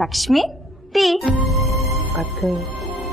ಲಕ್ಷ್ಮಿ ಟೀ.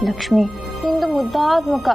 ಲಕ್ಷ್ಮಿ ನಿಂದು ಮುದ್ದಾದ ಮುಖ,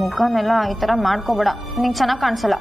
ಮುಖನೆಲ್ಲ ಈ ತರ ಮಾಡ್ಕೋಬೇಡ, ನಿಂಗೆ ಚೆನ್ನಾಗಿ ಕಾಣಿಸಲ್ಲ.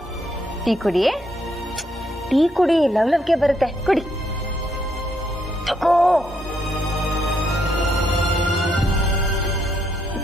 ಟೀ ಕುಡಿ, ಟೀ ಕುಡಿ, ಲವ್ಲವ್ಗೆ ಬರುತ್ತೆ, ಕುಡಿ. ತಗೋ,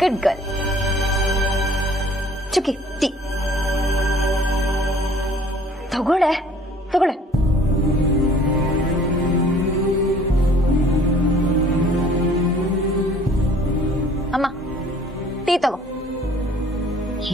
ಗುಡ್ ಗರ್ಲ್. ಚುಕ್ಕಿ ಟೀ ತಗೊಳ್ಳೆ, ತಗೊಳ್ಳೆ. ಅಮ್ಮ ಟೀ ತಗೋ.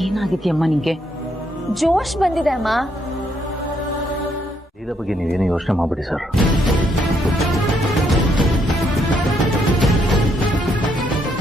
ಏನಾಗಿದೆಯಮ್ಮ ನಿಂಗೆ? ಜೋಶ್ ಬಂದಿದೆ ಅಮ್ಮ. ಇದ್ರ ಬಗ್ಗೆ ನೀವೇನು ಯೋಚನೆ ಮಾಡಬೇಡಿ ಸರ್.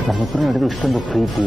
ನಮ್ಮಿಬ್ಬರು ನಡೆದು ಇಷ್ಟೊಂದು ಪ್ರೀತಿ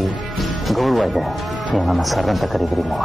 ಗೌರವ ಇದೆ. ನೀವು ನನ್ನ ಸರ್ ಅಂತ ಕರೀತೀರಿ ಮಾವ.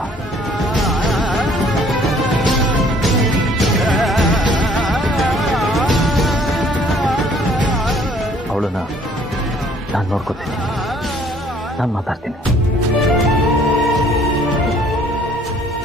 ಅವಳನ್ನ ನಾನು ನೋಡ್ಕೋತೀನಿ, ನಾನು ಮಾತಾಡ್ತೀನಿ.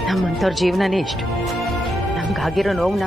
ನಮ್ಮಂಥವ್ರ ಜೀವನನೇ ಇಷ್ಟು. ನಮ್ಗಾಗಿರೋ ನೋವನ್ನ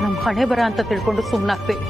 ನಮ್ಮ ಹಣೆ ಬರ ಅಂತ ತಿಳ್ಕೊಂಡು ಸುಮ್ಮನಾಗ್ಬೇಕು.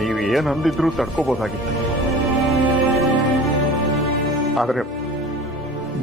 ನೀವು ಏನ್ ಅಂದಿದ್ರು ತಡ್ಕೋಬಹುದಾಗಿತ್ತು. ಆದ್ರೆ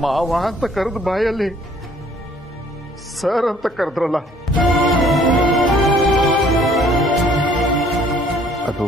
ಮಾವ ಅಂತ ಕರೆದ ಬಾಯಲ್ಲಿ ಸರ್ ಅಂತ ಕರೆದ್ರಲ್ಲ, ಅದು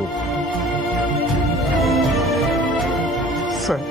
ಸರ್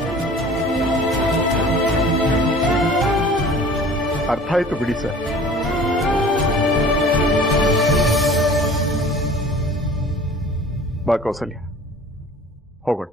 ಅರ್ಥ ಆಯ್ತು ಬಿಡಿ ಸರ್. ಬಾ ಕೌಸಲ್ಯ, ಹೋಗೋಣ.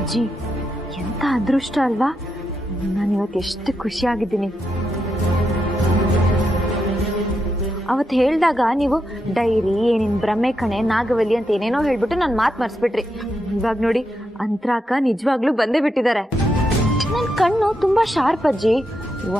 ಅಜ್ಜಿ, ಎಂತ ಅದೃಷ್ಟ ಅಲ್ವಾ. ನಾನು ಇವತ್ತು ಎಷ್ಟು ಖುಷಿಯಾಗಿದ್ದೀನಿ. ಅವತ್ತು ಹೇಳಿದಾಗ ನೀವು ಡೈರಿ, ಏನಿನ್ ಭ್ರಮೆ ಕಣೆ, ನಾಗವಲ್ಲಿ ಅಂತ ಏನೇನೋ ಹೇಳ್ಬಿಟ್ಟು ನನ್ನ ಮಾತು ಮರ್ಸ್ಬಿಟ್ರಿ. ಇವಾಗ ನೋಡಿ, ಅಂತರಾಕ ನಿಜವಾಗ್ಲೂ ಬಂದೇ ಬಿಟ್ಟಿದ್ದಾರೆ. ನನ್ನ ಕಣ್ಣು ತುಂಬಾ ಶಾರ್ಪ್ ಅಜ್ಜಿ.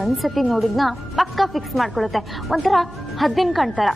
ಒಂದ್ಸತಿ ನೋಡಿದ್ನ ಪಕ್ಕ ಫಿಕ್ಸ್ ಮಾಡ್ಕೊಳುತ್ತೆ. ಒಂಥರ ಹದ್ದಿನ ಕಣ್ತರ.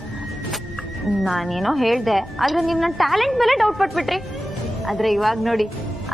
ನಾನೇನೋ ಹೇಳ್ದೆ, ಆದ್ರೆ ನೀವು ನನ್ನ ಟ್ಯಾಲೆಂಟ್ ಮೇಲೆ ಡೌಟ್ ಪಟ್ಬಿಟ್ರಿ. ಆದ್ರೆ ಇವಾಗ ನೋಡಿ,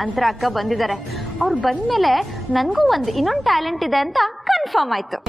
ಅಂತರಾಕ ಬಂದಿದ್ದಾರೆ. ಅವ್ರು ಬಂದ್ಮೇಲೆ ನನಗೂ ಇನ್ನೊಂದು ಟ್ಯಾಲೆಂಟ್ ಇದೆ ಅಂತ ಕನ್ಫರ್ಮ್ ಆಯ್ತು.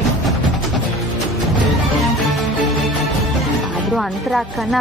ಆದ್ರೂ ಅಂತರಾಕನ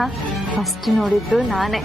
ಫಸ್ಟ್ ನೋಡಿದ್ದು ನಾನೇ.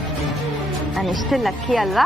ನಾನಿಷ್ಟು ಲಕ್ಕಿ ಅಲ್ವಾ?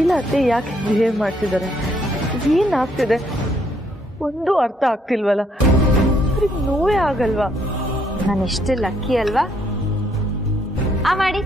ಇಲ್ಲ ಅತ್ತೆ, ಯಾಕೆ ಬಿಹೇವ್ ಮಾಡ್ತಿದ್ದಾರೆ? ಏನಾಗ್ತಿದೆ ಒಂದು ಅರ್ಥ ಆಗ್ತಿಲ್ವಲ್ಲ. ನೋವೇ ಆಗಲ್ವಾ? ನಾನಿಷ್ಟು ಲಕ್ಕಿ ಅಲ್ವಾ? ಆ ಮಾಡಿ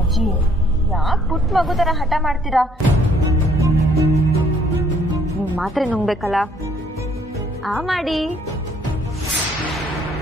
ಅಜ್ಜಿ, ಯಾಕೆ ಪುಟ್ಟ ಮಗು ತರ ಹಠ ಮಾಡ್ತೀರಾ? ನೀವು ಮಾತ್ರೆ ನುಂಗ್ಬೇಕಲ್ಲ, ಆ ಮಾಡಿ.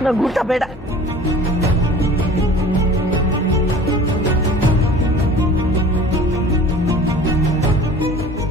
ನಂಗೆ ಊಟ ಬೇಡ.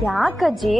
ಯಾಕಜ್ಜಿ?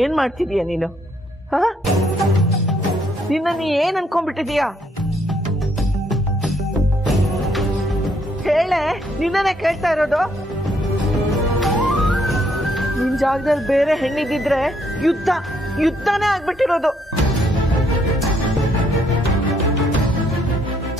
ಏನ್ ಮಾಡ್ತಿದೀಯ ನೀನು? ನಿನ್ನ ನೀ ಏನ್ ಅನ್ಕೊಂಡ್ಬಿಟ್ಟಿದೀಯಾ? ಹೇಳೆ, ನಿನ್ನನೇ ಕೇಳ್ತಾ ಇರೋದು. ನಿನ್ ಜಾಗದಲ್ಲಿ ಬೇರೆ ಹೆಣ್ಣಿದ್ದಿದ್ರೆ ಯುದ್ಧನೇ ಆಗ್ಬಿಟ್ಟಿರೋದು.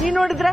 ನೀ ನೋಡಿದ್ರೆ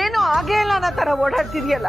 ಏನು ಆಗೇ ಇಲ್ಲ ಅನ್ನೋ ತರ ಓಡಾಡ್ತಿದ್ಯಲ್ಲ,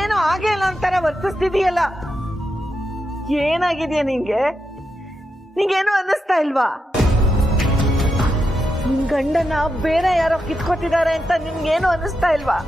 ಏನು ಆಗೇ ಇಲ್ಲ ಅಂತಾರ ವರ್ತಿಸ್ತಿದೀಯಲ್ಲ. ಏನಾಗಿದೆಯಾ ನಿಂಗೆ? ನಿಂಗೇನು ಅನ್ನಿಸ್ತಾ ಇಲ್ವಾ? ನಿನ್ ಗಂಡನ ಬೇರೆ ಯಾರೋ ಕಿತ್ಕೊತಿದ್ದಾರೆ ಅಂತ ನಿನ್ಗೇನು ಅನ್ನಿಸ್ತಾ ಇಲ್ವಾ?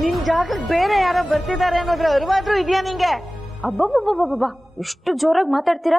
ನಿನ್ ಜಾಗಕ್ಕೆ ಬೇರೆ ಯಾರೋ ಬರ್ತಿದ್ದಾರೆ ಅನ್ನೋದ್ರ ಅರಿವಾದ್ರೂ ಇದೆಯಾ ನಿಂಗೆ? ಅಬ್ಬಬ್ಬಬ್ಬಬ್ಬ, ಎಷ್ಟು ಜೋರಾಗಿ ಮಾತಾಡ್ತೀರಾ?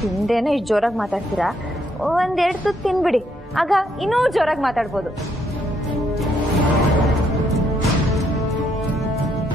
ತಿಂದೇನೆ ಇಷ್ಟು ಜೋರಾಗಿ ಮಾತಾಡ್ತೀರಾ? ಒಂದೆರಡು ತುತ್ತು ತಿನ್ಬಿಡಿ, ಆಗ ಇನ್ನೂ ಜೋರಾಗಿ ಮಾತಾಡ್ಬೋದು.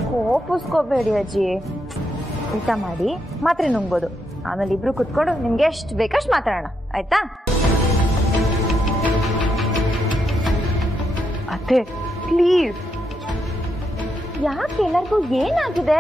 ಕೋಪಿಸ್ಕೋಬೇಡಿ ಅಜ್ಜಿ. ಊಟ ಮಾಡಿ ಮಾತ್ರೆ ನುಂಗ್ಬೋದು. ಆಮೇಲೆ ಇಬ್ರು ಕುತ್ಕೊಂಡು ನಿಮ್ಗೆ ಎಷ್ಟು ಬೇಕಷ್ಟು ಮಾತಾಡೋಣ, ಆಯ್ತಾ? ಅತ್ತೆ ಪ್ಲೀಸ್. ಯಾಕೆ ಎಲ್ಲರಿಗೂ ಏನಾಗಿದೆ?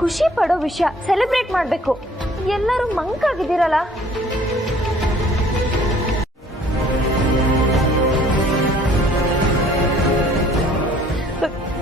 ಖುಷಿ ಪಡೋ ವಿಷಯ ಸೆಲೆಬ್ರೇಟ್ ಮಾಡ್ಬೇಕು. ಎಲ್ಲರೂ ಮಂಕಾಗಿದ್ದೀರಲ್ಲ.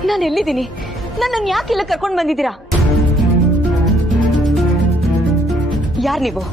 ನಾನು ಎಲ್ಲಿದ್ದೀನಿ? ನನ್ನನ್ನು ಯಾಕೆ ಇಲ್ಲ ಕರ್ಕೊಂಡು ಬಂದಿದ್ದೀರಾ? ಯಾರು ನೀವು?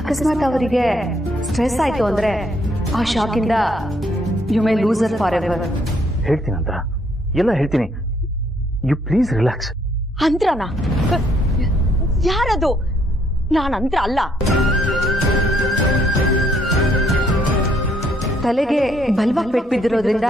ಅಕಸ್ಮಾತ್ ಅವರಿಗೆ ಸ್ಟ್ರೆಸ್ ಆಯ್ತು ಅಂದ್ರೆ ಆ ಶಾಕಿಂದ you may lose her forever. ಹೇಳ್ತೀನಿ ಅಂತ ಎಲ್ಲ ಹೇಳ್ತೀನಿ. You please relax. ಅಂತ್ರನಾ? ಯಾರದು? ನಾನು ಅಂತ್ರ ಅಲ್ಲ. ತಲೆಗೆ ಬಲ್ವಾಗಿ ಪೆಟ್ಟು ಬಿದ್ದಿರೋದ್ರಿಂದ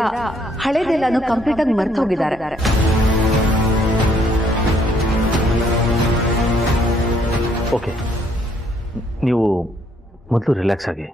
ಹಳೇದೆಲ್ಲಾನು ಕಂಪ್ಲೀಟ್ ಆಗಿ ಮರ್ತು ಹೋಗಿದ್ದಾರೆ. ಓಕೆ, ನೀವು ಮೊದಲು ರಿಲ್ಯಾಕ್ಸ್ ಆಗಿ.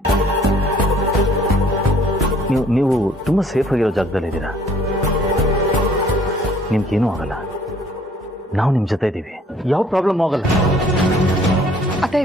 ನೀವು ತುಂಬ ಸೇಫ್ ಆಗಿರೋ ಜಾಗದಲ್ಲಿದ್ದೀರಾ. ನಿಮ್ಗೇನೂ ಆಗಲ್ಲ. ನಾವು ನಿಮ್ಮ ಜೊತೆ ಇದ್ದೀವಿ. ಯಾವ ಪ್ರಾಬ್ಲಮ್ ಆಗಲ್ಲ. ಅತ್ತೆ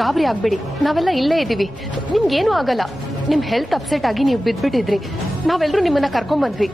ಗಾಬರಿ ಆಗ್ಬೇಡಿ, ನಾವೆಲ್ಲ ಇಲ್ಲೇ ಇದ್ದೀವಿ. ನಿಮ್ಗೇನೂ ಆಗಲ್ಲ. ನಿಮ್ ಹೆಲ್ತ್ ಅಪ್ಸೆಟ್ ಆಗಿ ನೀವು ಬಿದ್ಬಿಟ್ಟಿದ್ರಿ. ನಾವೆಲ್ಲರೂ ನಿಮ್ಮನ್ನ ಕರ್ಕೊಂಡ್ ಬಂದ್ವಿ.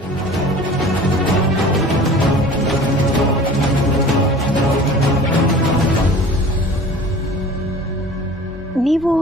ನೀವು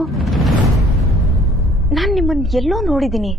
ನಾನು ನಿಮ್ಮನ್ನ ಎಲ್ಲೋ ನೋಡಿದ್ದೀನಿ.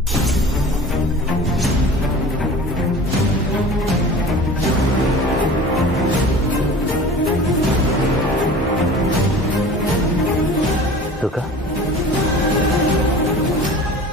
ದುರ್ಗಾ,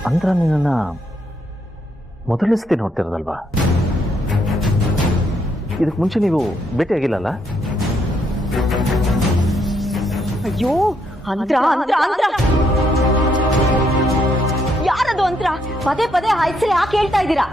ಅಂದ್ರ ನಿನ್ನ ಮೊದಲನೇ ಸತಿ ನೋಡ್ತಿರೋದಲ್ವಾ? ಇದಕ್ಕೆ ಮುಂಚೆ ನೀವು ಭೇಟಿಯಾಗಿಲ್ಲಲ್ಲ? ಅಯ್ಯೋ, ಅಂತ್ರ ಅಂತ್ರ ಅಂತ್ರ ಯಾರದು ಅಂತ್ರ? ಪದೇ ಪದೇ ಹೆಸರು ಯಾಕೆ ಹೇಳ್ತಾ ಇದ್ದೀರಾ?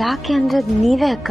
ಯಾಕೆ ಅಂದ್ರೆ ನೀವೇ ಅಕ್ಕ.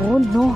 ಓ ನೋ,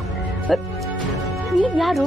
ನೀವ್ ಯಾರು?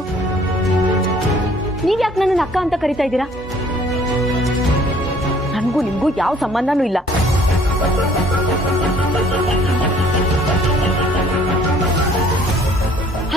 ನೀವ್ಯಾಕೆ ನನ್ನನ್ನು ಅಕ್ಕ ಅಂತ ಕರಿತಾ ಇದ್ದೀರಾ? ನನ್ಗೂ ನಿಮ್ಗೂ ಯಾವ ಸಂಬಂಧನೂ ಇಲ್ಲ.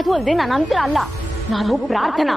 ಅದು ಅಲ್ಲದೆ ನಾನು ಅಂತರ ಅಲ್ಲ, ನಾನು ಪ್ರಾರ್ಥನಾ.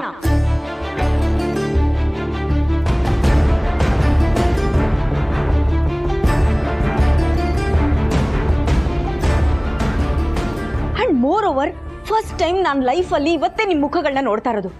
And more over first time ನಾನು ಲೈಫಲ್ಲಿ ಇವತ್ತೇ ನಿಮ್ಮ ಮುಖಗಳನ್ನ ನೋಡ್ತಾ ಇರೋದು.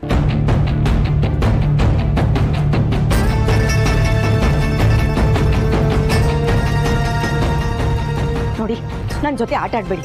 ನೋಡಿ, ನನ್ನ ಜೊತೆ ಆಟ ಆಡ್ಬೇಡಿ.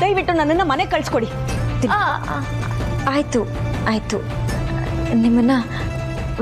ದಯವಿಟ್ಟು ನನ್ನನ್ನು ಮನೆ ಕಳ್ಸ್ಕೊಡಿ. ಆಯ್ತು ಆಯ್ತು, ನಿಮ್ಮನ್ನ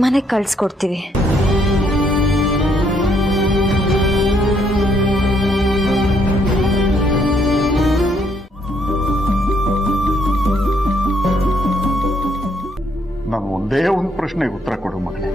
ಮನೆಗೆ ಕಳ್ಸ್ಕೊಡ್ತೀವಿ. ನಾನು ಒಂದೇ ಒಂದು ಪ್ರಶ್ನೆಗೆ ಉತ್ತರ ಕೊಡು ಮಗನೇ.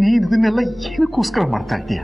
ನೀನ್ ಇದನ್ನೆಲ್ಲ ಏನಕ್ಕೋಸ್ಕರ ಮಾಡ್ತಾ ಇದ್ದೀಯ?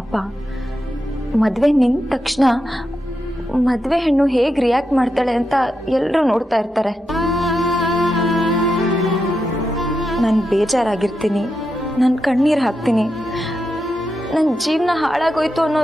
ಅಪ್ಪ, ಮದ್ವೆ ನಿಂತ ತಕ್ಷಣ ಮದ್ವೆ ಹೆಣ್ಣು ಹೇಗ್ ರಿಯಾಕ್ಟ್ ಮಾಡ್ತಾಳೆ ಅಂತ ಎಲ್ಲರೂ ನೋಡ್ತಾ ಇರ್ತಾರೆ. ನಾನು ಬೇಜಾರಾಗಿರ್ತೀನಿ, ನಾನು ಕಣ್ಣೀರು ಹಾಕ್ತೀನಿ, ನನ್ನ ಜೀವನ ಹಾಳಾಗೋಯ್ತು ಅನ್ನೋ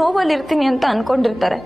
ನೋವಲ್ಲಿರ್ತೀನಿ ಅಂತ ಅನ್ಕೊಂಡಿರ್ತಾರೆ.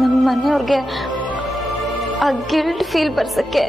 ನಮ್ಮ ಮನೆಯವ್ರಿಗೆ ಆ ಗಿಲ್ಟ್ ಫೀಲ್ ಬರ್ಸಕ್ಕೆ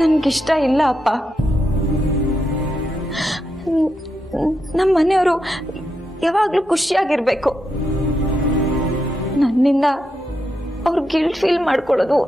ನನ್ಗಿಷ್ಟ ಇಲ್ಲ ಅಪ್ಪ. ನಮ್ಮ ಮನೆಯವರು ಯಾವಾಗ್ಲೂ ಖುಷಿಯಾಗಿರ್ಬೇಕು. ನನ್ನಿಂದ ಅವ್ರು ಗಿಲ್ಟ್ ಫೀಲ್ ಮಾಡ್ಕೊಳ್ಳೋದು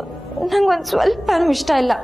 ನಂಗೊಂದು ಸ್ವಲ್ಪನೂ ಇಷ್ಟ ಇಲ್ಲ.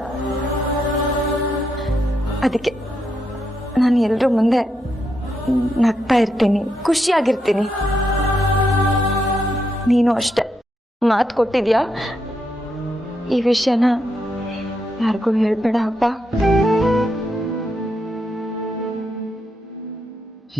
ಅದಕ್ಕೆ ನಾನು ಎಲ್ರ ಮುಂದೆ ನಗ್ತಾ ಇರ್ತೀನಿ, ಖುಷಿಯಾಗಿರ್ತೀನಿ. ನೀನು ಅಷ್ಟೆ ಮಾತು ಕೊಟ್ಟಿದ್ಯಾ, ಈ ವಿಷಯನ ಯಾರಿಗೂ ಹೇಳ್ಬೇಡ ಅಪ್ಪ.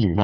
ಇಲ್ಲ,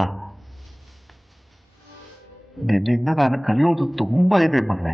ನಿನ್ನಿಂದ ನಾನು ಕಲಿಯೋದು ತುಂಬಾ ಇದೆ ಮಗನೇ.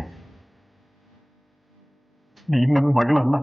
ನೀನ್ ನನ್ನ ಮಗಳಲ್ಲ.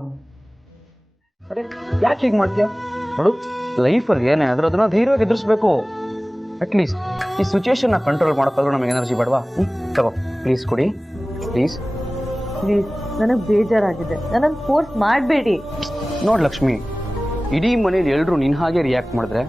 ಯಾಕೆ ಹೀಗೆ ಮಾಡ್ತೀಯ? ನೋಡು, ಲೈಫಲ್ಲಿ ಏನೇ ಆದ್ರೂ ಅದನ್ನ ಧೈರ್ಯವಾಗಿ ಎದುರಿಸ್ಬೇಕು. ಅಟ್ಲೀಸ್ಟ್ ಈ ಸಿಚುವೇಶನ್ನ ಕಂಟ್ರೋಲ್ ಮಾಡೋಕ್ಕಾದ್ರೂ ನಮಗೆ ಎನರ್ಜಿ ಬೇಡವಾ? ತಗೋ, ಪ್ಲೀಸ್ ಕೊಡಿ, ಪ್ಲೀಸ್. ನನಗೆ ಬೇಜಾರಾಗಿದೆ, ನನ್ನನ್ನು ಫೋರ್ಸ್ ಮಾಡಬೇಡಿ. ನೋಡ್ ಲಕ್ಷ್ಮಿ, ಇಡೀ ಮನೇಲಿ ಎಲ್ರು ನಿನ್ ಹಾಗೆ ರಿಯಾಕ್ಟ್ ಮಾಡಿದ್ರೆ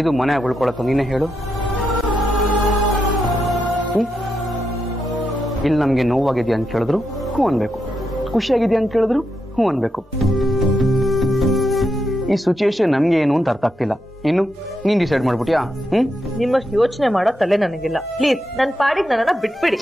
ಇದು ಮನೆ ಉಳ್ಕೊಳತ್ತ? ನೀನೇ ಹೇಳು. ಇಲ್ಲಿ ನಮ್ಗೆ ನೋವಾಗಿದೆಯಾ ಅಂತ ಕೇಳಿದ್ರು ಹ್ಞೂ ಅನ್ಬೇಕು, ಖುಷಿಯಾಗಿದೆಯಾ ಅಂತ ಕೇಳಿದ್ರು ಹ್ಞೂ ಅನ್ಬೇಕು. ಈ ಸಿಚುಯೇಷನ್ ನಮ್ಗೆ ಏನು ಅಂತ ಅರ್ಥ ಆಗ್ತಿಲ್ಲ. ಇನ್ನು ನೀನ್ ಡಿಸೈಡ್ ಮಾಡ್ಬಿಟ್ಯಾ? ನಿಮ್ಮಷ್ಟು ಯೋಚನೆ ಮಾಡೋ ತಲೆ ನನಗಿಲ್ಲ. ಪ್ಲೀಸ್ ನನ್ನ ಪಾಡಿಗೆ ನನ್ನನ್ನ ಬಿಟ್ಬಿಡಿ.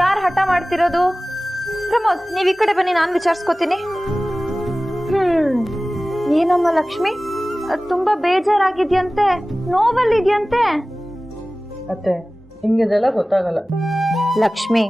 ಯಾರು ಹಠ ಮಾಡ್ತಿರೋದು? ಪ್ರಮೋದ್, ನೀವ್ ಈ ಕಡೆ ಬನ್ನಿ, ನಾನು ವಿಚಾರಿಸ್ಕೋತೀನಿ. ಏನಮ್ಮ ಲಕ್ಷ್ಮಿ, ತುಂಬಾ ಬೇಜಾರಾಗಿದ್ಯಂತೆ, ನೋವಲ್ಲಿದ್ಯಂತೆ. ಅತ್ತೆ, ನಿಮ್ಗೆದೆಲ್ಲ ಗೊತ್ತಾಗಲ್ಲ. ಲಕ್ಷ್ಮಿ,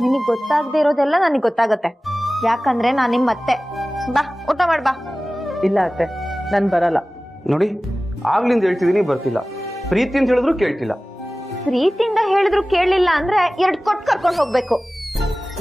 ನಿನಗ್ ಗೊತ್ತಾಗದೆ ಇರೋದೆಲ್ಲ ನನಗ್ ಗೊತ್ತಾಗತ್ತೆ. ಯಾಕಂದ್ರೆ ನಾನು ನಿಮ್ಮ ಅತ್ತೆ. ಬಾ, ಊಟ ಮಾಡ್ ಬಾ. ಇಲ್ಲ ಅತ್ತೆ, ನನ್ ಬರಲ್ಲ. ನೋಡಿ, ಆಗ್ಲಿಂದ ಹೇಳ್ತಿದೀನಿ, ಬರ್ತಿಲ್ಲ. ಪ್ರೀತಿ ಅಂತ ಹೇಳಿದ್ರು ಕೇಳ್ತಿಲ್ಲ. ಪ್ರೀತಿಯಿಂದ ಹೇಳಿದ್ರು ಕೇಳಲಿಲ್ಲ ಅಂದ್ರೆ 2 ಕೊಟ್ಟು ಕರ್ಕೊಂಡು ಹೋಗ್ಬೇಕು.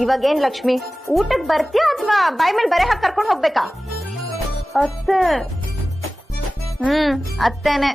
ಇವಾಗೇನ್ ಲಕ್ಷ್ಮಿ, ಊಟಕ್ ಬರ್ತೀಯಾ ಅಥವಾ ಬಾಯ್ ಮೇಲೆ ಬರೆ ಹಾಕಿ ಕರ್ಕೊಂಡು ಹೋಗ್ಬೇಕಾ? ಅತ್ತೆ. ಅತ್ತೇನೆ.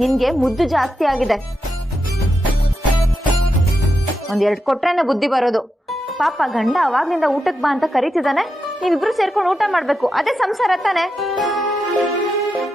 ನಿನ್ಗೆ ಮುದ್ದು ಜಾಸ್ತಿ ಆಗಿದೆ. 1-2 ಕೊಟ್ರೇನೆ ಬುದ್ಧಿ ಬರೋದು. ಪಾಪ ಗಂಡ ಅವಾಗ್ಲಿಂದ ಊಟಕ್ಕೆ ಬಾ ಅಂತ ಕರೀತಿದ್ದಾನೆ, ನೀವಿಬ್ರು ಸೇರ್ಕೊಂಡು ಊಟ ಮಾಡ್ಬೇಕು, ಅದೇ ಸಂಸಾರ ತಾನೆ.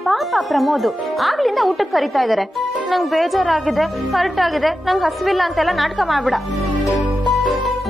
ಪಾಪ ಪ್ರಮೋದ್ ಆಗ್ಲಿಂದ ಊಟಕ್ಕೆ ಕರೀತಾ ಇದಾರೆ. ನಂಗ್ ಬೇಜಾರಾಗಿದೆ, ಹರ್ಟ್ ಆಗಿದೆ, ನಂಗ್ ಹಸಿವಿಲ್ಲ ಅಂತೆಲ್ಲ ನಾಟಕ ಮಾಡ್ಬಿಡ.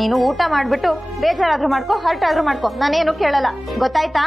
ನೀನು ಊಟ ಮಾಡ್ಬಿಟ್ಟು ಬೇಜಾರಾದ್ರೂ ಮಾಡ್ಕೋ, ಹರ್ಟ್ ಆದ್ರೂ ಮಾಡ್ಕೋ, ನಾನೇನು ಕೇಳಲ್ಲ, ಗೊತ್ತಾಯ್ತಾ?